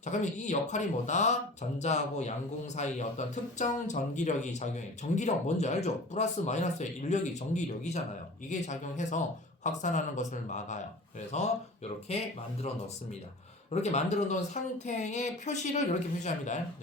자, 그러면 이 역할이 뭐다? 전자하고 양공 사이에 어떤 특정 전기력이 작용해요. 전기력 뭔지 알죠? 플러스 마이너스의 인력이 전기력이잖아요. 이게 작용해서 확산하는 것을 막아요. 그래서 이렇게 만들어 놓습니다. 이렇게 만들어 놓은 상태의 표시를 이렇게 표시합니다.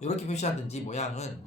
이렇게 표시하든지 모양은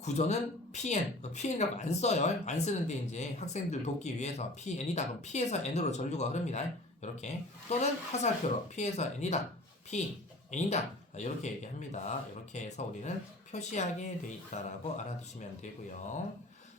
구조는 PN이라고 안 써요. 안 쓰는데 이제 학생들 돕기 위해서 PN이다. 그럼 P에서 N으로 전류가 흐릅니다. 이렇게 또는 화살표로 P에서 N이다, P, N이다 이렇게 얘기합니다. 이렇게 해서 우리는 표시하게 돼 있다라고 알아두시면 되고요.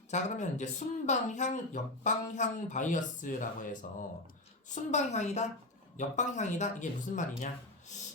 자, 그러면 이제 순방향, 역방향 바이어스라고 해서 순방향이다, 역방향이다 이게 무슨 말이냐?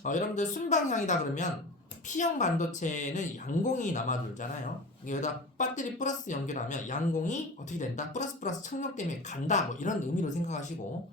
여러분들 순방향이다 그러면 P형 반도체는 양공이 남아돌잖아요. 여기다 배터리 플러스 연결하면 양공이 어떻게 된다? 플러스 청력 때문에 간다. 뭐 이런 의미로 생각하시고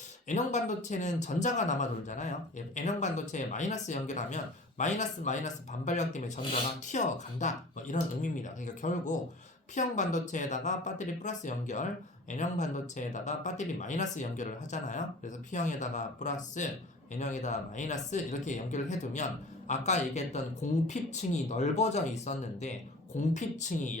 N형 반도체는 전자가 남아돌잖아요. N형 반도체에 마이너스 연결하면 마이너스 반발력 때문에 전자가 튀어간다. 뭐 이런 의미입니다. 그러니까 결국 P형 반도체에다가 배터리 플러스 연결, N형 반도체에다가 배터리 마이너스 연결을 하잖아요. 그래서 P형에다가 플러스, N형에다가 마이너스 이렇게 연결을 해두면 아까 얘기했던 공핍층이 넓어져 있었는데 공핍층이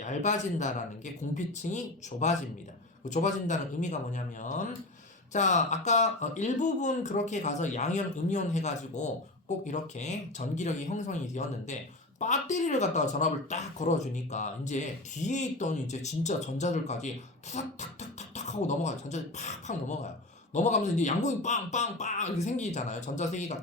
얇아진다라는 게 공핍층이 좁아집니다. 좁아진다는 의미가 뭐냐면 자, 아까 일부분 그렇게 가서 양이온, 음이온 해가지고 꼭 이렇게 전기력이 형성이 되었는데 배터리를 갖다가 전압을 딱 걸어주니까 이제 뒤에 있던 이제 진짜 전자들까지 탁탁탁탁탁 하고 넘어가요. 전자들이 팍팍 넘어가요. 넘어가면서 이제 양공이 빵빵빵 이렇게 생기잖아요. 전자 세기가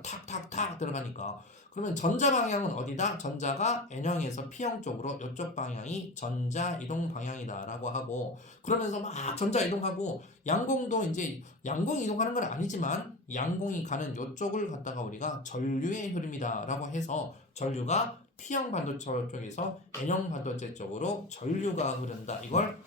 탁탁탁 들어가니까. 그러면 전자 방향은 어디다? 전자가 N형에서 P형 쪽으로 이쪽 방향이 전자 이동 방향이다라고 하고 그러면서 막 전자 이동하고 양공도 이제 양공 이동하는 건 아니지만 양공이 가는 이쪽을 갖다가 우리가 전류의 흐름이다라고 해서 전류가 P형 반도체 쪽에서 N형 반도체 쪽으로 전류가 흐른다. 이걸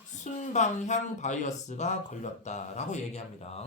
순방향 바이어스가 걸렸다라고 얘기합니다.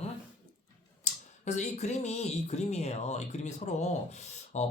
그래서 이 그림이에요. 이 그림이 서로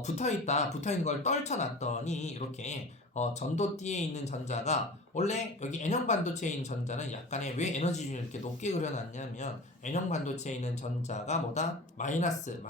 붙어있는 걸 떨쳐놨더니 이렇게 전도띠에 있는 전자가 원래 여기 N형 반도체에 있는 전자는 약간의 왜 에너지 준위를 이렇게 높게 그려놨냐면 N형 반도체에 있는 전자가 뭐다? 마이너스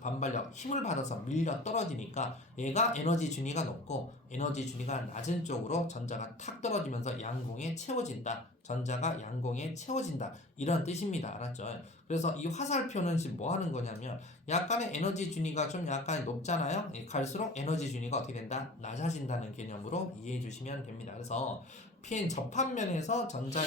반발력 힘을 받아서 밀려 떨어지니까 얘가 에너지 준위가 높고 에너지 준위가 낮은 쪽으로 전자가 탁 떨어지면서 양공에 채워진다. 전자가 양공에 채워진다. 이런 뜻입니다. 알았죠? 그래서 이 화살표는 지금 뭐 하는 거냐면 약간의 에너지 준위가 좀 약간 높잖아요. 갈수록 에너지 준위가 어떻게 된다? 낮아진다는 개념으로 이해해 주시면 됩니다. 그래서 PN 접합면에서 전자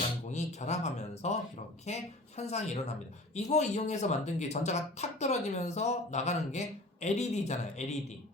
양공이 결합하면서 이렇게 현상이 일어납니다. 이거 이용해서 만든 게 전자가 탁 떨어지면서 나가는 게 LED잖아요. LED.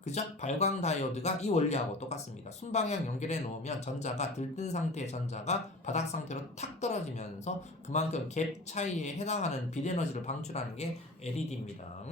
그죠? 발광 다이오드가 이 원리하고 똑같습니다. 순방향 연결해 놓으면 전자가 들뜬 상태의 전자가 바닥 상태로 탁 떨어지면서 그만큼 갭 차이에 해당하는 빛 에너지를 방출하는 게 LED입니다.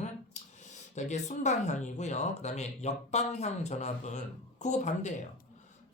자, 이게 순방향이고요. 그 다음에 역방향 전압은 그거 반대예요.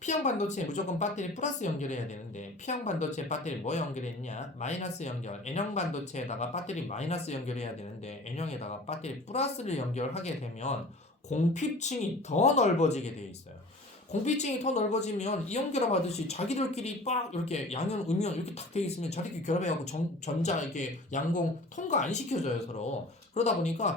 P형 반도체에 무조건 배터리 플러스 연결해야 되는데 P형 반도체에 배터리 뭐 연결했냐? 마이너스 연결. N형 반도체에다가 배터리 마이너스 연결해야 되는데 N형에다가 배터리 플러스를 연결하게 되면 공핍층이 더 넓어지게 되어 있어요. 공핍층이 더 넓어지면 이온 결합하듯이 자기들끼리 빡 이렇게 양이온, 음이온 이렇게 탁 되어 있으면 자기들끼리 결합해갖고 전자 이렇게 양공 통과 안 시켜줘요 서로. 그러다 보니까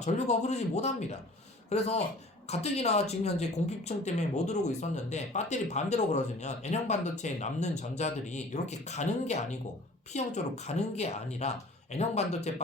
전류가 흐르지 못합니다. 그래서 가뜩이나 지금 현재 공핍층 때문에 못 흐르고 있었는데 배터리 반대로 걸어주면 N형 반도체에 남는 전자들이 이렇게 가는 게 아니고 P형 쪽으로 가는 게 아니라 N형 반도체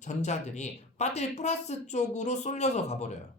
전자들이 배터리 플러스 쪽으로 쏠려서 가버려요.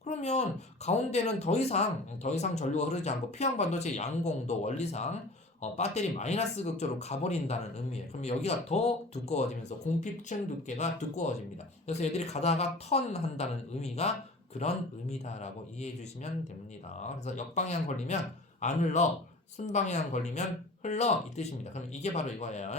그러면 가운데는 더 이상 전류가 흐르지 않고 P형 반도체 양공도 원리상 배터리 마이너스 극적으로 가버린다는 의미예요. 그럼 여기가 더 두꺼워지면서 공핍층 두께가 두꺼워집니다. 그래서 얘들이 가다가 턴한다는 의미가 그런 의미다라고 이해해 주시면 됩니다. 그래서 역방향 걸리면 안 흘러, 순방향 걸리면 흘러 이 뜻입니다. 그럼 이게 바로 이거예요.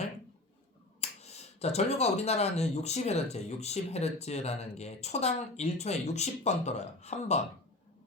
자, 전류가 우리나라는 60Hz라는 게 초당 1초에 60번 떨어요. 한 번,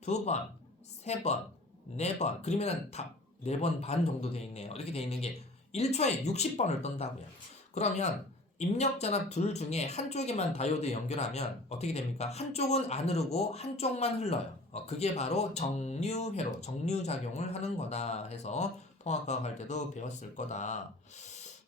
두 번, 세 번, 네 번. 그러면은 다 4번 반 정도 돼 있네요. 이렇게 돼 있는 게 1초에 60번을 떤다고요. 그러면 입력 전압 둘 중에 한쪽에만 다이오드 연결하면 어떻게 됩니까? 한쪽은 안 흐르고 한쪽만 흘러요. 그게 바로 정류회로, 정류작용을 하는 거다 해서 통합과학 할 때도 배웠을 거다.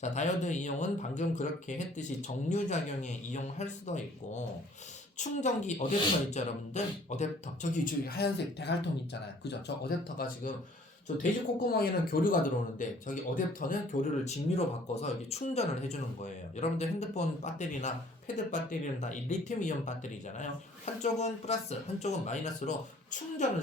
자, 다이오드 이용은 방금 그렇게 했듯이 정류작용에 이용할 수도 있고 충전기 어댑터 있죠 여러분들? 어댑터 저기 하얀색 대갈통 있잖아요. 그죠? 저 어댑터가 지금 저 돼지 콧구멍에는 교류가 들어오는데 저기 어댑터는 교류를 직류로 바꿔서 여기 충전을 해주는 거예요. 여러분들 핸드폰 배터리나 패드 배터리는 다 이 리튬 이온 배터리잖아요. 한쪽은 플러스, 한쪽은 마이너스로 충전을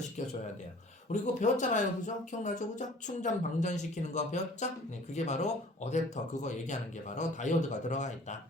시켜줘야 돼요. 우리 그거 배웠잖아요, 그죠? 기억나죠, 그죠? 충전 방전시키는 거 배웠죠? 네, 그게 바로 어댑터, 그거 얘기하는 게 바로 다이오드가 들어가 있다.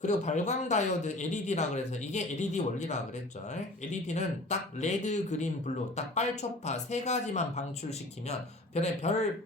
그리고 발광 다이오드 LED라 그래서 이게 LED 원리라 그랬죠. LED는 딱 레드, 그린, 블루 딱 빨초파 세 가지만 방출시키면 별의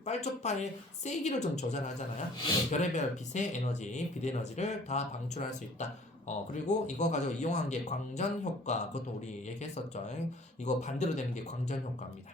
빨초파의 세기를 좀 조절하잖아요. 별의별 빛의 에너지, 빛 에너지를 다 방출할 수 있다. 그리고 이거 가지고 이용한 게 광전 효과. 그것도 우리 얘기했었죠. 이거 반대로 되는 게 광전 효과입니다.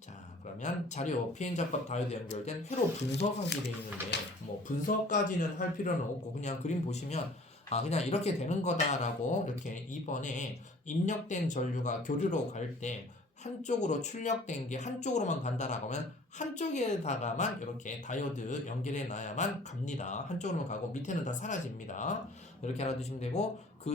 자, 그러면 자료 PN작법 다이오드 연결된 회로 분석하기 되어 있는데 뭐 분석까지는 할 필요는 없고 그냥 그림 보시면 그냥 이렇게 되는 거다라고 이렇게 2번에 입력된 전류가 교류로 갈 때 한쪽으로 출력된 게 한쪽으로만 간다라고 하면 한쪽에다가만 이렇게 다이오드 연결해 놔야만 갑니다. 한쪽으로만 가고 밑에는 다 사라집니다. 이렇게 알아두시면 되고 그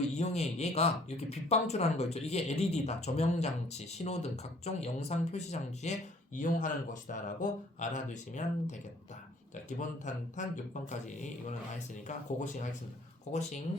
이용의 얘가 이렇게 빛 방출하는 거 있죠. 이게 LED다. 조명장치, 신호등, 각종 영상 표시 장치에 이용하는 것이다 라고 알아두시면 되겠다. 자, 기본 탄탄 6번까지 이거는 다 했으니까 그거씩 하겠습니다. 그거씩.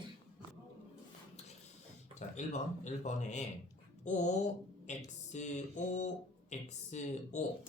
자, 1번에 O, X, O, X, O.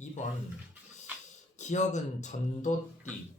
2번 기억은 전도띠,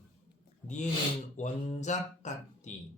니은 원작가띠.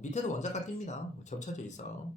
밑에도 원작가띠입니다. 접쳐져 있어.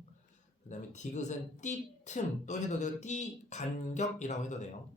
그 다음에 디귿은 띠틈 또 해도 되고 띠 간격이라고 해도 돼요.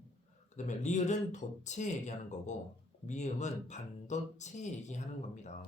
그 다음에 리을은 도체 얘기하는 거고 미음은 반도체 얘기하는 겁니다.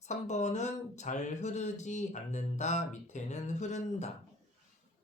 3번은 잘 흐르지 않는다. 밑에는 흐른다.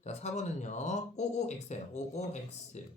자, 4번은요 OOX예요. OOX.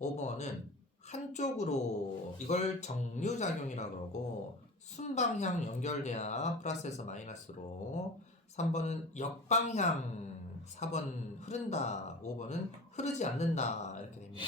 5번은 한쪽으로 이걸 정류작용이라고 그러고 순방향 연결돼야 플러스에서 마이너스로. 3번은 역방향, 4번 흐른다, 5번은 흐르지 않는다 이렇게 됩니다.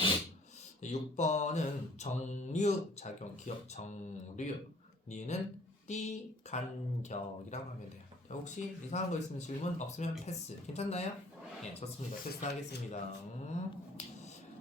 6번은 정류작용, 기억 정류, 니은 띠간격이라고 하면 돼요. 자, 혹시 이상한 거 있으면 질문 없으면 패스. 괜찮나요? 네, 좋습니다. 패스하겠습니다.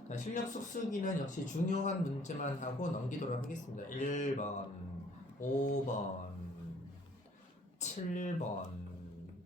자, 실력 숙수기는 역시 중요한 문제만 하고 넘기도록 하겠습니다. 1번, 5번, 7번,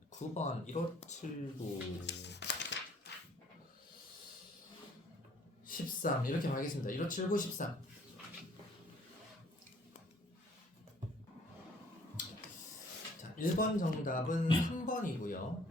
9번, 1579, 13 이렇게 하겠습니다. 1579, 13. 자, 1번 정답은 3번이고요.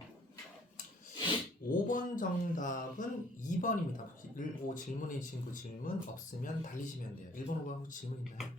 5번 정답은 2번입니다. 1, 질문인 친구 질문 없으면 달리시면 돼요. 1번, 5번 질문 있나요?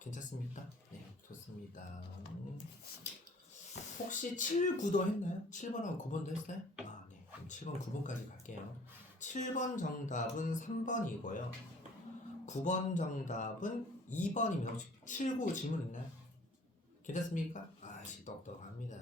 괜찮습니까? 네, 좋습니다. 혹시 7, 9도 했나요? 7번하고 9번도 했어요? 네. 그럼 7번, 9번까지 갈게요. 7번 정답은 3번이고요. 9번 정답은 2번입니다. 혹시 7, 9 질문 있나요? 괜찮습니까? 똑똑합니다.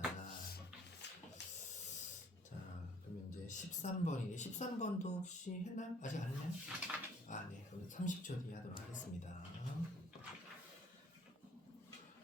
자, 그러면 이제 13번인데 13번도 혹시 했나요? 아직 안 했나요? 네. 그럼 30초 뒤에 하도록 하겠습니다.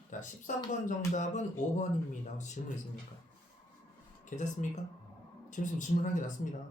자, 13번 정답은 5번입니다. 혹시 질문 있습니까? 괜찮습니까? 질문하는 게 낫습니다.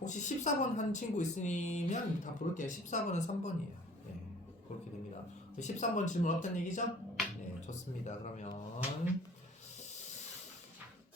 혹시 14번 한 친구 있으면 다 부를게요. 14번은 3번이에요. 네, 그렇게 됩니다. 13번 질문 없다는 얘기죠? 네, 좋습니다. 그러면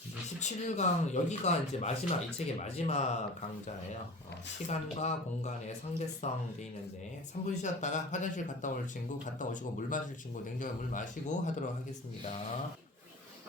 17강 여기가 이제 마지막 이 책의 마지막 강좌예요. 시간과 공간의 상대성 돼 있는데 3분 쉬었다가 화장실 갔다 올 친구 갔다 오시고 물 마실 친구 냉장고에 물 마시고 하도록 하겠습니다.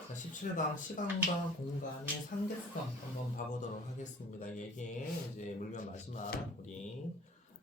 자, 17강 시간과 공간의 상대성 한번 봐보도록 하겠습니다. 이게 이제 물면 마지막 우리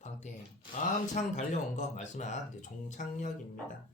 방태 한창 달려온 거 마지막 이제 종착역입니다.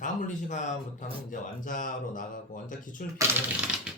다음 물리 시간부터는 이제 완자로 나가고 완자 기출픽은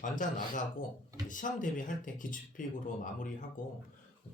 완자 나가고 시험 대비할 때 기출픽으로 마무리하고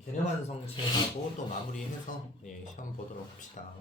개념 완성체하고 또 마무리해서 시험 보도록 합시다.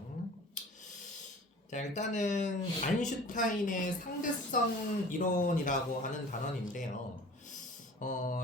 자, 일단은 아인슈타인의 상대성 이론이라고 하는 단원인데요.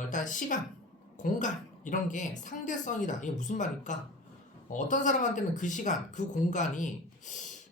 일단 시간, 공간 이런 게 상대성이다. 이게 무슨 말일까? 어떤 사람한테는 그 시간, 그 공간이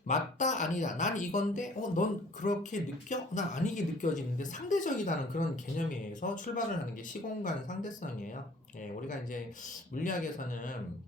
맞다 아니다 난 이건데 넌 그렇게 느껴? 난 아니게 느껴지는데 상대적이다는 그런 개념에서 출발을 하는 게 시공간 상대성이에요. 우리가 이제 물리학에서는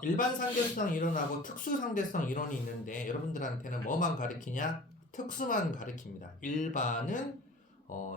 일반 상대성 이론하고 특수 상대성 이론이 있는데 여러분들한테는 뭐만 가르치냐? 특수만 가르칩니다. 일반은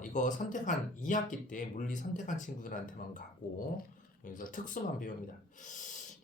이거 선택한 2학기 때 물리 선택한 친구들한테만 가고 여기서 특수만 배웁니다.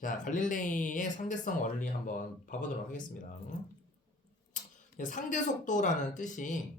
자, 갈릴레이의 상대성 원리 한번 봐보도록 하겠습니다. 상대 속도라는 뜻이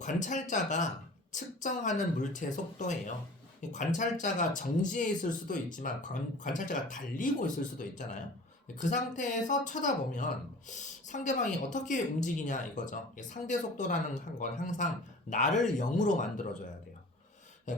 관찰자가 측정하는 물체 속도예요. 이 관찰자가 정지해 있을 수도 있지만 관찰자가 달리고 있을 수도 있잖아요. 그 상태에서 쳐다보면 상대방이 어떻게 움직이냐 이거죠. 상대 속도라는 건 항상 나를 0으로 만들어줘야 돼요.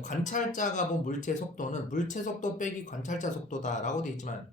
관찰자가 본 물체 속도는 물체 속도 빼기 관찰자 속도다라고 돼 있지만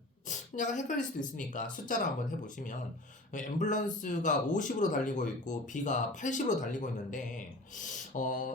약간 헷갈릴 수도 있으니까 숫자로 한번 해보시면 앰뷸런스가 50으로 달리고 있고 B가 80으로 달리고 있는데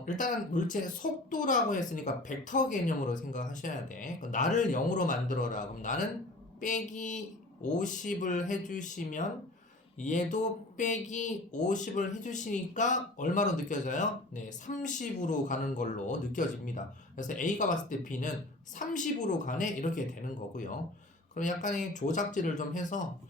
일단은 물체 속도라고 했으니까 벡터 개념으로 생각하셔야 돼. 나를 0으로 만들어라. 그럼 나는 빼기 50을 해주시면 얘도 빼기 50을 해주시니까 얼마로 느껴져요? 네, 30으로 가는 걸로 느껴집니다. 그래서 A가 봤을 때 B는 30으로 가네? 이렇게 되는 거고요. 그럼 약간의 조작질을 좀 해서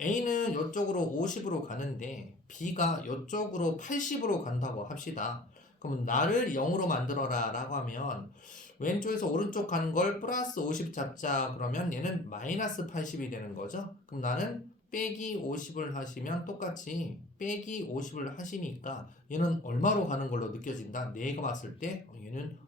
A는 이쪽으로 50으로 가는데 B가 이쪽으로 80으로 간다고 합시다. 그럼 나를 0으로 만들어라 라고 하면 왼쪽에서 오른쪽 가는 걸 플러스 50 잡자 그러면 얘는 마이너스 80이 되는 거죠. 그럼 나는 빼기 50을 하시면 똑같이 빼기 50을 하시니까 얘는 얼마로 가는 걸로 느껴진다? 내가 봤을 때 얘는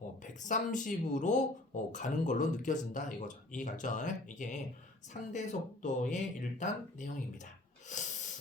130으로 가는 걸로 느껴진다 이거죠. 이해가죠? 이게 상대 속도의 일단 내용입니다.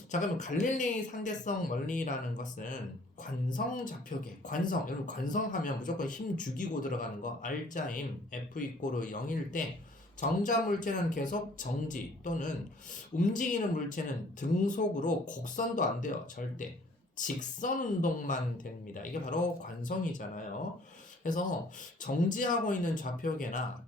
자, 그러면 갈릴레이 상대성 원리라는 것은 관성 좌표계, 관성, 여러분 관성하면 무조건 힘 죽이고 들어가는 거 R자임 F 이꼬르 0일 때 정자 물체는 계속 정지 또는 움직이는 물체는 등속으로 곡선도 안 돼요. 절대 직선 운동만 됩니다. 이게 바로 관성이잖아요. 그래서 정지하고 있는 좌표계나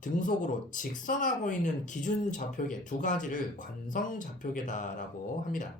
등속으로 직선하고 있는 기준 좌표계 두 가지를 관성 좌표계다라고 합니다.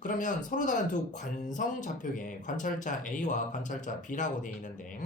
그러면 서로 다른 두 관성 좌표계, 관찰자 A와 관찰자 B라고 되어 있는데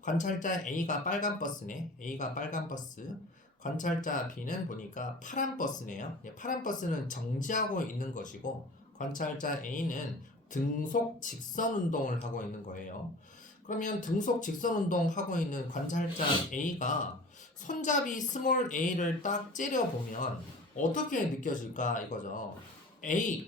관찰자 A가 빨간 버스네. A가 빨간 버스. 관찰자 B는 보니까 파란 버스네요. 파란 버스는 정지하고 있는 것이고 관찰자 A는 등속 직선 운동을 하고 있는 거예요. 그러면 등속 직선 운동 하고 있는 관찰자 A가 손잡이 스몰 a를 딱 째려보면 어떻게 느껴질까 이거죠. A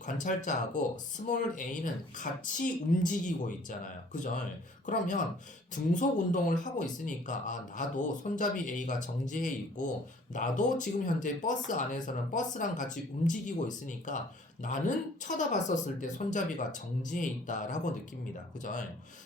관찰자하고 스몰 a는 같이 움직이고 있잖아요. 그죠? 그러면 등속 운동을 하고 있으니까 나도 손잡이 A가 정지해 있고 나도 지금 현재 버스 안에서는 버스랑 같이 움직이고 있으니까 나는 쳐다봤었을 때 손잡이가 정지해 있다라고 느낍니다. 그죠?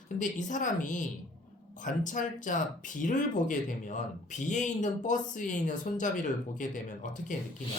근데 이 사람이 관찰자 B를 보게 되면 B에 있는 버스에 있는 손잡이를 보게 되면 어떻게 느끼냐?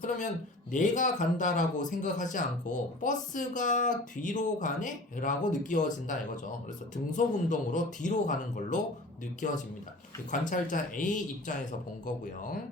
그러면 내가 간다라고 생각하지 않고 버스가 뒤로 가네? 라고 느껴진다 이거죠. 그래서 등속 운동으로 뒤로 가는 걸로 느껴집니다. 관찰자 A 입장에서 본 거고요.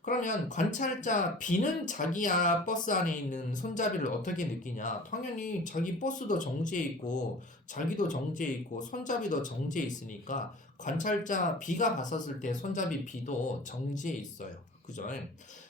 그러면 관찰자 B는 자기야 버스 안에 있는 손잡이를 어떻게 느끼냐? 당연히 자기 버스도 정지해 있고 자기도 정지해 있고 손잡이도 정지해 있으니까 관찰자 B가 봤었을 때 손잡이 B도 정지해 있어요. 그죠?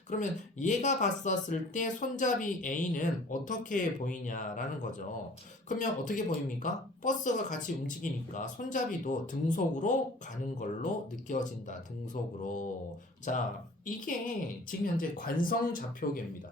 그러면 얘가 봤었을 때 손잡이 A는 어떻게 보이냐라는 거죠. 그러면 어떻게 보입니까? 버스가 같이 움직이니까 손잡이도 등속으로 가는 걸로 느껴진다. 등속으로. 자, 이게 지금 현재 관성 좌표계입니다.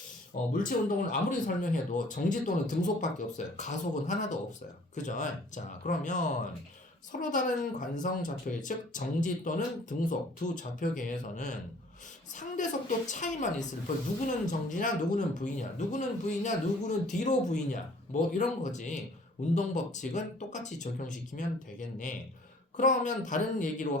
물체 운동을 아무리 설명해도 정지 또는 등속밖에 없어요. 가속은 하나도 없어요. 그죠? 자, 그러면 서로 다른 관성 좌표계, 즉 정지 또는 등속 두 좌표계에서는 상대 속도 차이만 있을 뿐 누구는 정지냐 누구는 V냐 누구는 V냐 누구는 뒤로 V냐 뭐 이런 거지. 운동 법칙은 똑같이 적용시키면 되겠네. 그러면 다른 얘기로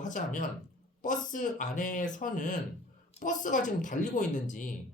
하자면 버스 안에서는 버스가 지금 달리고 있는지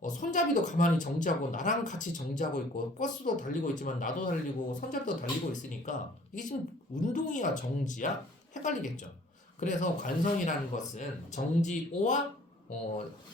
손잡이도 가만히 정지하고 나랑 같이 정지하고 있고 버스도 달리고 있지만 나도 달리고 손잡이도 달리고 있으니까 이게 지금 운동이야 정지야? 헷갈리겠죠. 그래서 관성이라는 것은 정지오와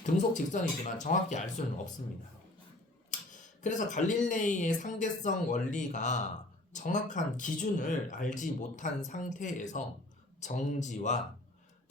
등속 직선이지만 정확히 알 수는 없습니다. 그래서 갈릴레이의 상대성 원리가 정확한 기준을 알지 못한 상태에서 정지와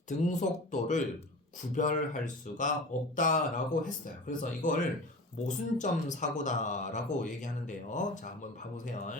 등속도를 구별할 수가 없다라고 했어요. 그래서 이걸 모순점 사고다라고 얘기하는데요. 자, 한번 봐보세요.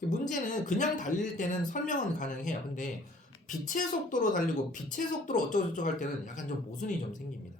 문제는 그냥 달릴 때는 설명은 가능해요. 근데 빛의 속도로 달리고 빛의 속도로 어쩌고저쩌고 할 때는 약간 좀 모순이 좀 생깁니다.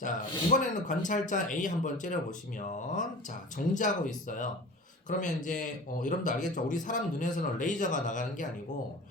자, 이번에는 관찰자 A 한번 째려보시면, 자, 정지하고 있어요. 그러면 이제, 여러분도 알겠죠? 우리 사람 눈에서는 레이저가 나가는 게 아니고,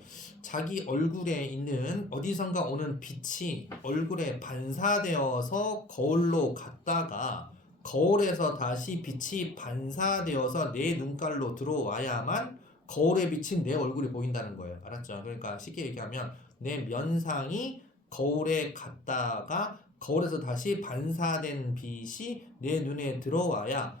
자기 얼굴에 있는 어디선가 오는 빛이 얼굴에 반사되어서 거울로 갔다가, 거울에서 다시 빛이 반사되어서 내 눈깔로 들어와야만 거울에 비친 내 얼굴이 보인다는 거예요. 알았죠? 그러니까 쉽게 얘기하면, 내 면상이 거울에 갔다가 거울에서 다시 반사된 빛이 내 눈에 들어와야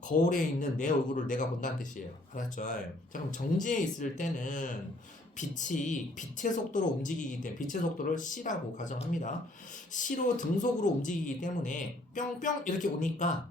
거울에 있는 내 얼굴을 내가 본다는 뜻이에요. 알았죠? 자, 그럼 정지에 있을 때는 빛이 빛의 속도로 움직이기 때문에 빛의 속도를 c라고 가정합니다. c로 등속으로 움직이기 때문에 뿅뿅 이렇게 오니까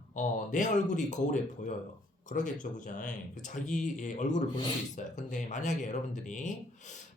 내 얼굴이 거울에 보여요. 그러겠죠, 그죠? 자기의 얼굴을 볼 수 있어요. 근데 만약에 여러분들이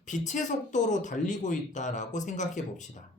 빛의 속도로 달리고 있다라고 생각해 봅시다.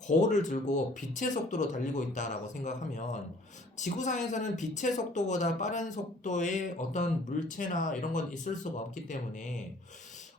거울을 들고 빛의 속도로 달리고 있다라고 생각하면 지구상에서는 빛의 속도보다 빠른 속도의 어떤 물체나 이런 건 있을 수가 없기 때문에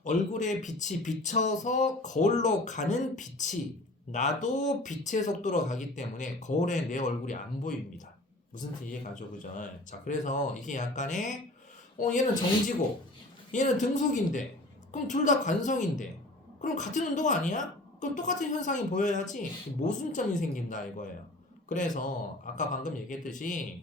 얼굴에 빛이 비쳐서 거울로 가는 빛이 나도 빛의 속도로 가기 때문에 거울에 내 얼굴이 안 보입니다. 무슨 뜻 이해가죠, 그죠? 자, 그래서 이게 약간의 얘는 정지고 얘는 등속인데 그럼 둘 다 관성인데 그럼 같은 운동 아니야? 그럼 똑같은 현상이 보여야지 모순점이 생긴다 이거예요. 그래서 아까 방금 얘기했듯이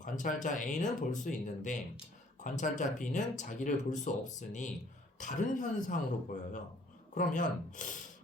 관찰자 A는 볼 수 있는데 관찰자 B는 자기를 볼 수 없으니 다른 현상으로 보여요. 그러면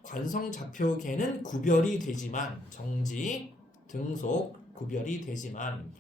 관성좌표계는 구별이 되지만 정지, 등속 구별이 되지만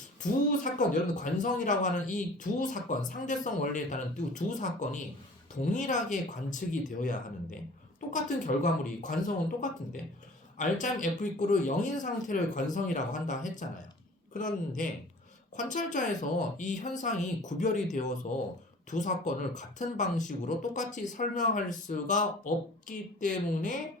두 사건, 여러분 관성이라고 하는 이 두 사건, 상대성 원리에 따른 두 사건이 동일하게 관측이 되어야 하는데 똑같은 결과물이 관성은 똑같은데 R짬 F 이꼬르 0인 상태를 관성이라고 한다 했잖아요. 그런데 관찰자에서 이 현상이 구별이 되어서 두 사건을 같은 방식으로 똑같이 설명할 수가 없기 때문에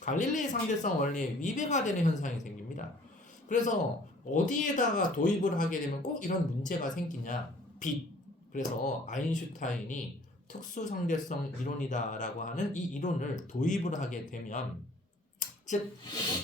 갈릴레이 상대성 원리에 위배가 되는 현상이 생깁니다. 그래서 어디에다가 도입을 하게 되면 꼭 이런 문제가 생기냐? 빛. 그래서 아인슈타인이 특수상대성 이론이다라고 하는 이 이론을 도입을 하게 되면 즉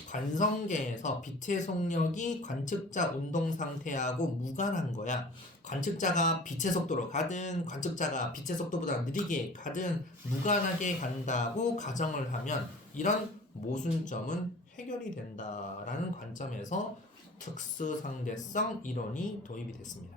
관성계에서 빛의 속력이 관측자 운동 상태하고 무관한 거야. 관측자가 빛의 속도로 가든 관측자가 빛의 속도보다 느리게 가든 무관하게 간다고 가정을 하면 이런 모순점은 해결이 된다라는 관점에서 특수상대성 이론이 도입이 됐습니다.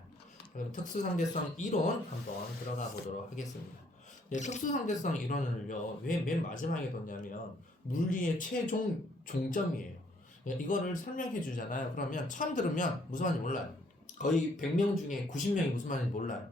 그럼 특수상대성 이론 한번 들어가 보도록 하겠습니다. 특수상대성 이론을요 왜 맨 마지막에 뒀냐면 물리의 최종 종점이에요. 이거를 설명해 주잖아요. 그러면 처음 들으면 무슨 말인지 몰라요. 거의 100명 중에 90명이 무슨 말인지 몰라요.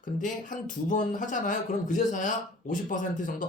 근데 한 두 번 하잖아요. 그럼 그제서야 50% 정도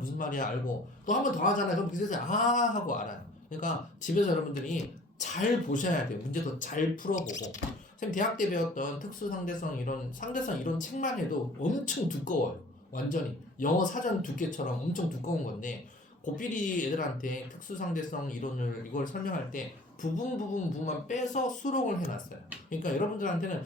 무슨 말이야 알고 또 한 번 더 하잖아요. 그럼 그제서야 하고 알아요. 그러니까 집에서 여러분들이 잘 보셔야 돼요. 문제도 잘 풀어보고. 선생님 대학 때 배웠던 특수상대성 이론, 상대성 이론 책만 해도 엄청 두꺼워요. 완전히 영어 사전 두께처럼 엄청 두꺼운 건데 고삐리 애들한테 특수상대성 이론을 이걸 설명할 때 부분만 빼서 수록을 해놨어요. 그러니까 여러분들한테는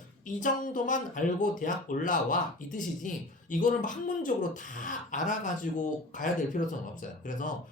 이 정도만 알고 대학 올라와 이 뜻이지 이거를 학문적으로 다 알아가지고 가야 될 필요성은 없어요. 그래서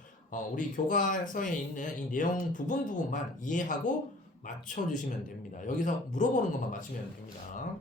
우리 교과서에 있는 이 내용 부분만 이해하고 맞춰주시면 됩니다. 여기서 물어보는 것만 맞추면 됩니다.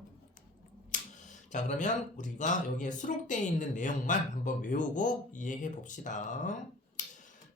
자, 그러면 우리가 여기에 수록되어 있는 내용만 한번 외우고 이해해 봅시다.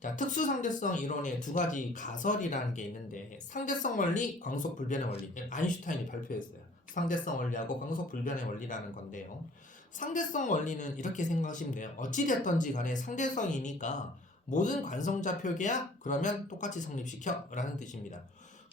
자, 특수상대성 이론의 두 가지 가설이라는 게 있는데 상대성 원리, 광속 불변의 원리. 아인슈타인이 발표했어요. 상대성 원리하고 광속 불변의 원리라는 건데요. 상대성 원리는 이렇게 생각하시면 돼요. 어찌됐든지 간에 상대성이니까 모든 관성좌표계야? 그러면 똑같이 성립시켜 라는 뜻입니다.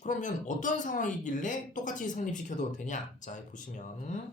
그러면 어떤 상황이길래 똑같이 성립시켜도 되냐? 자, 보시면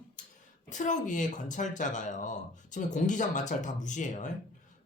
트럭 위에 관찰자가요. 지금 공기장 마찰 다 무시해요.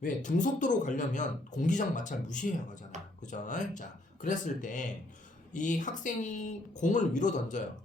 왜? 등속도로 가려면 공기장 마찰 무시해야 하잖아요. 그죠? 자, 그랬을 때 이 학생이 공을 위로 던져요.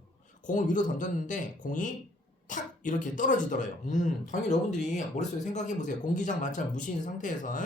공을 위로 던졌는데 공이 탁 이렇게 떨어지더래요. 당연히 여러분들이 머릿속에 생각해 보세요. 공기장 마찰 무시인 상태에서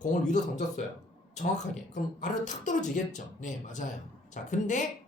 공을 위로 던졌어요. 정확하게. 그럼 아래로 탁 떨어지겠죠. 네, 맞아요. 자, 근데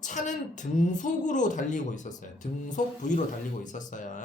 차는 등속으로 달리고 있었어요. 등속 V로 달리고 있었어요.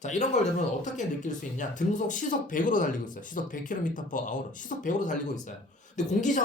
자, 이런 걸 여러분 어떻게 느낄 수 있냐? 등속 시속 100으로 달리고 있어요. 시속 100km/h. 시속 100으로 달리고 있어요. 근데 공기장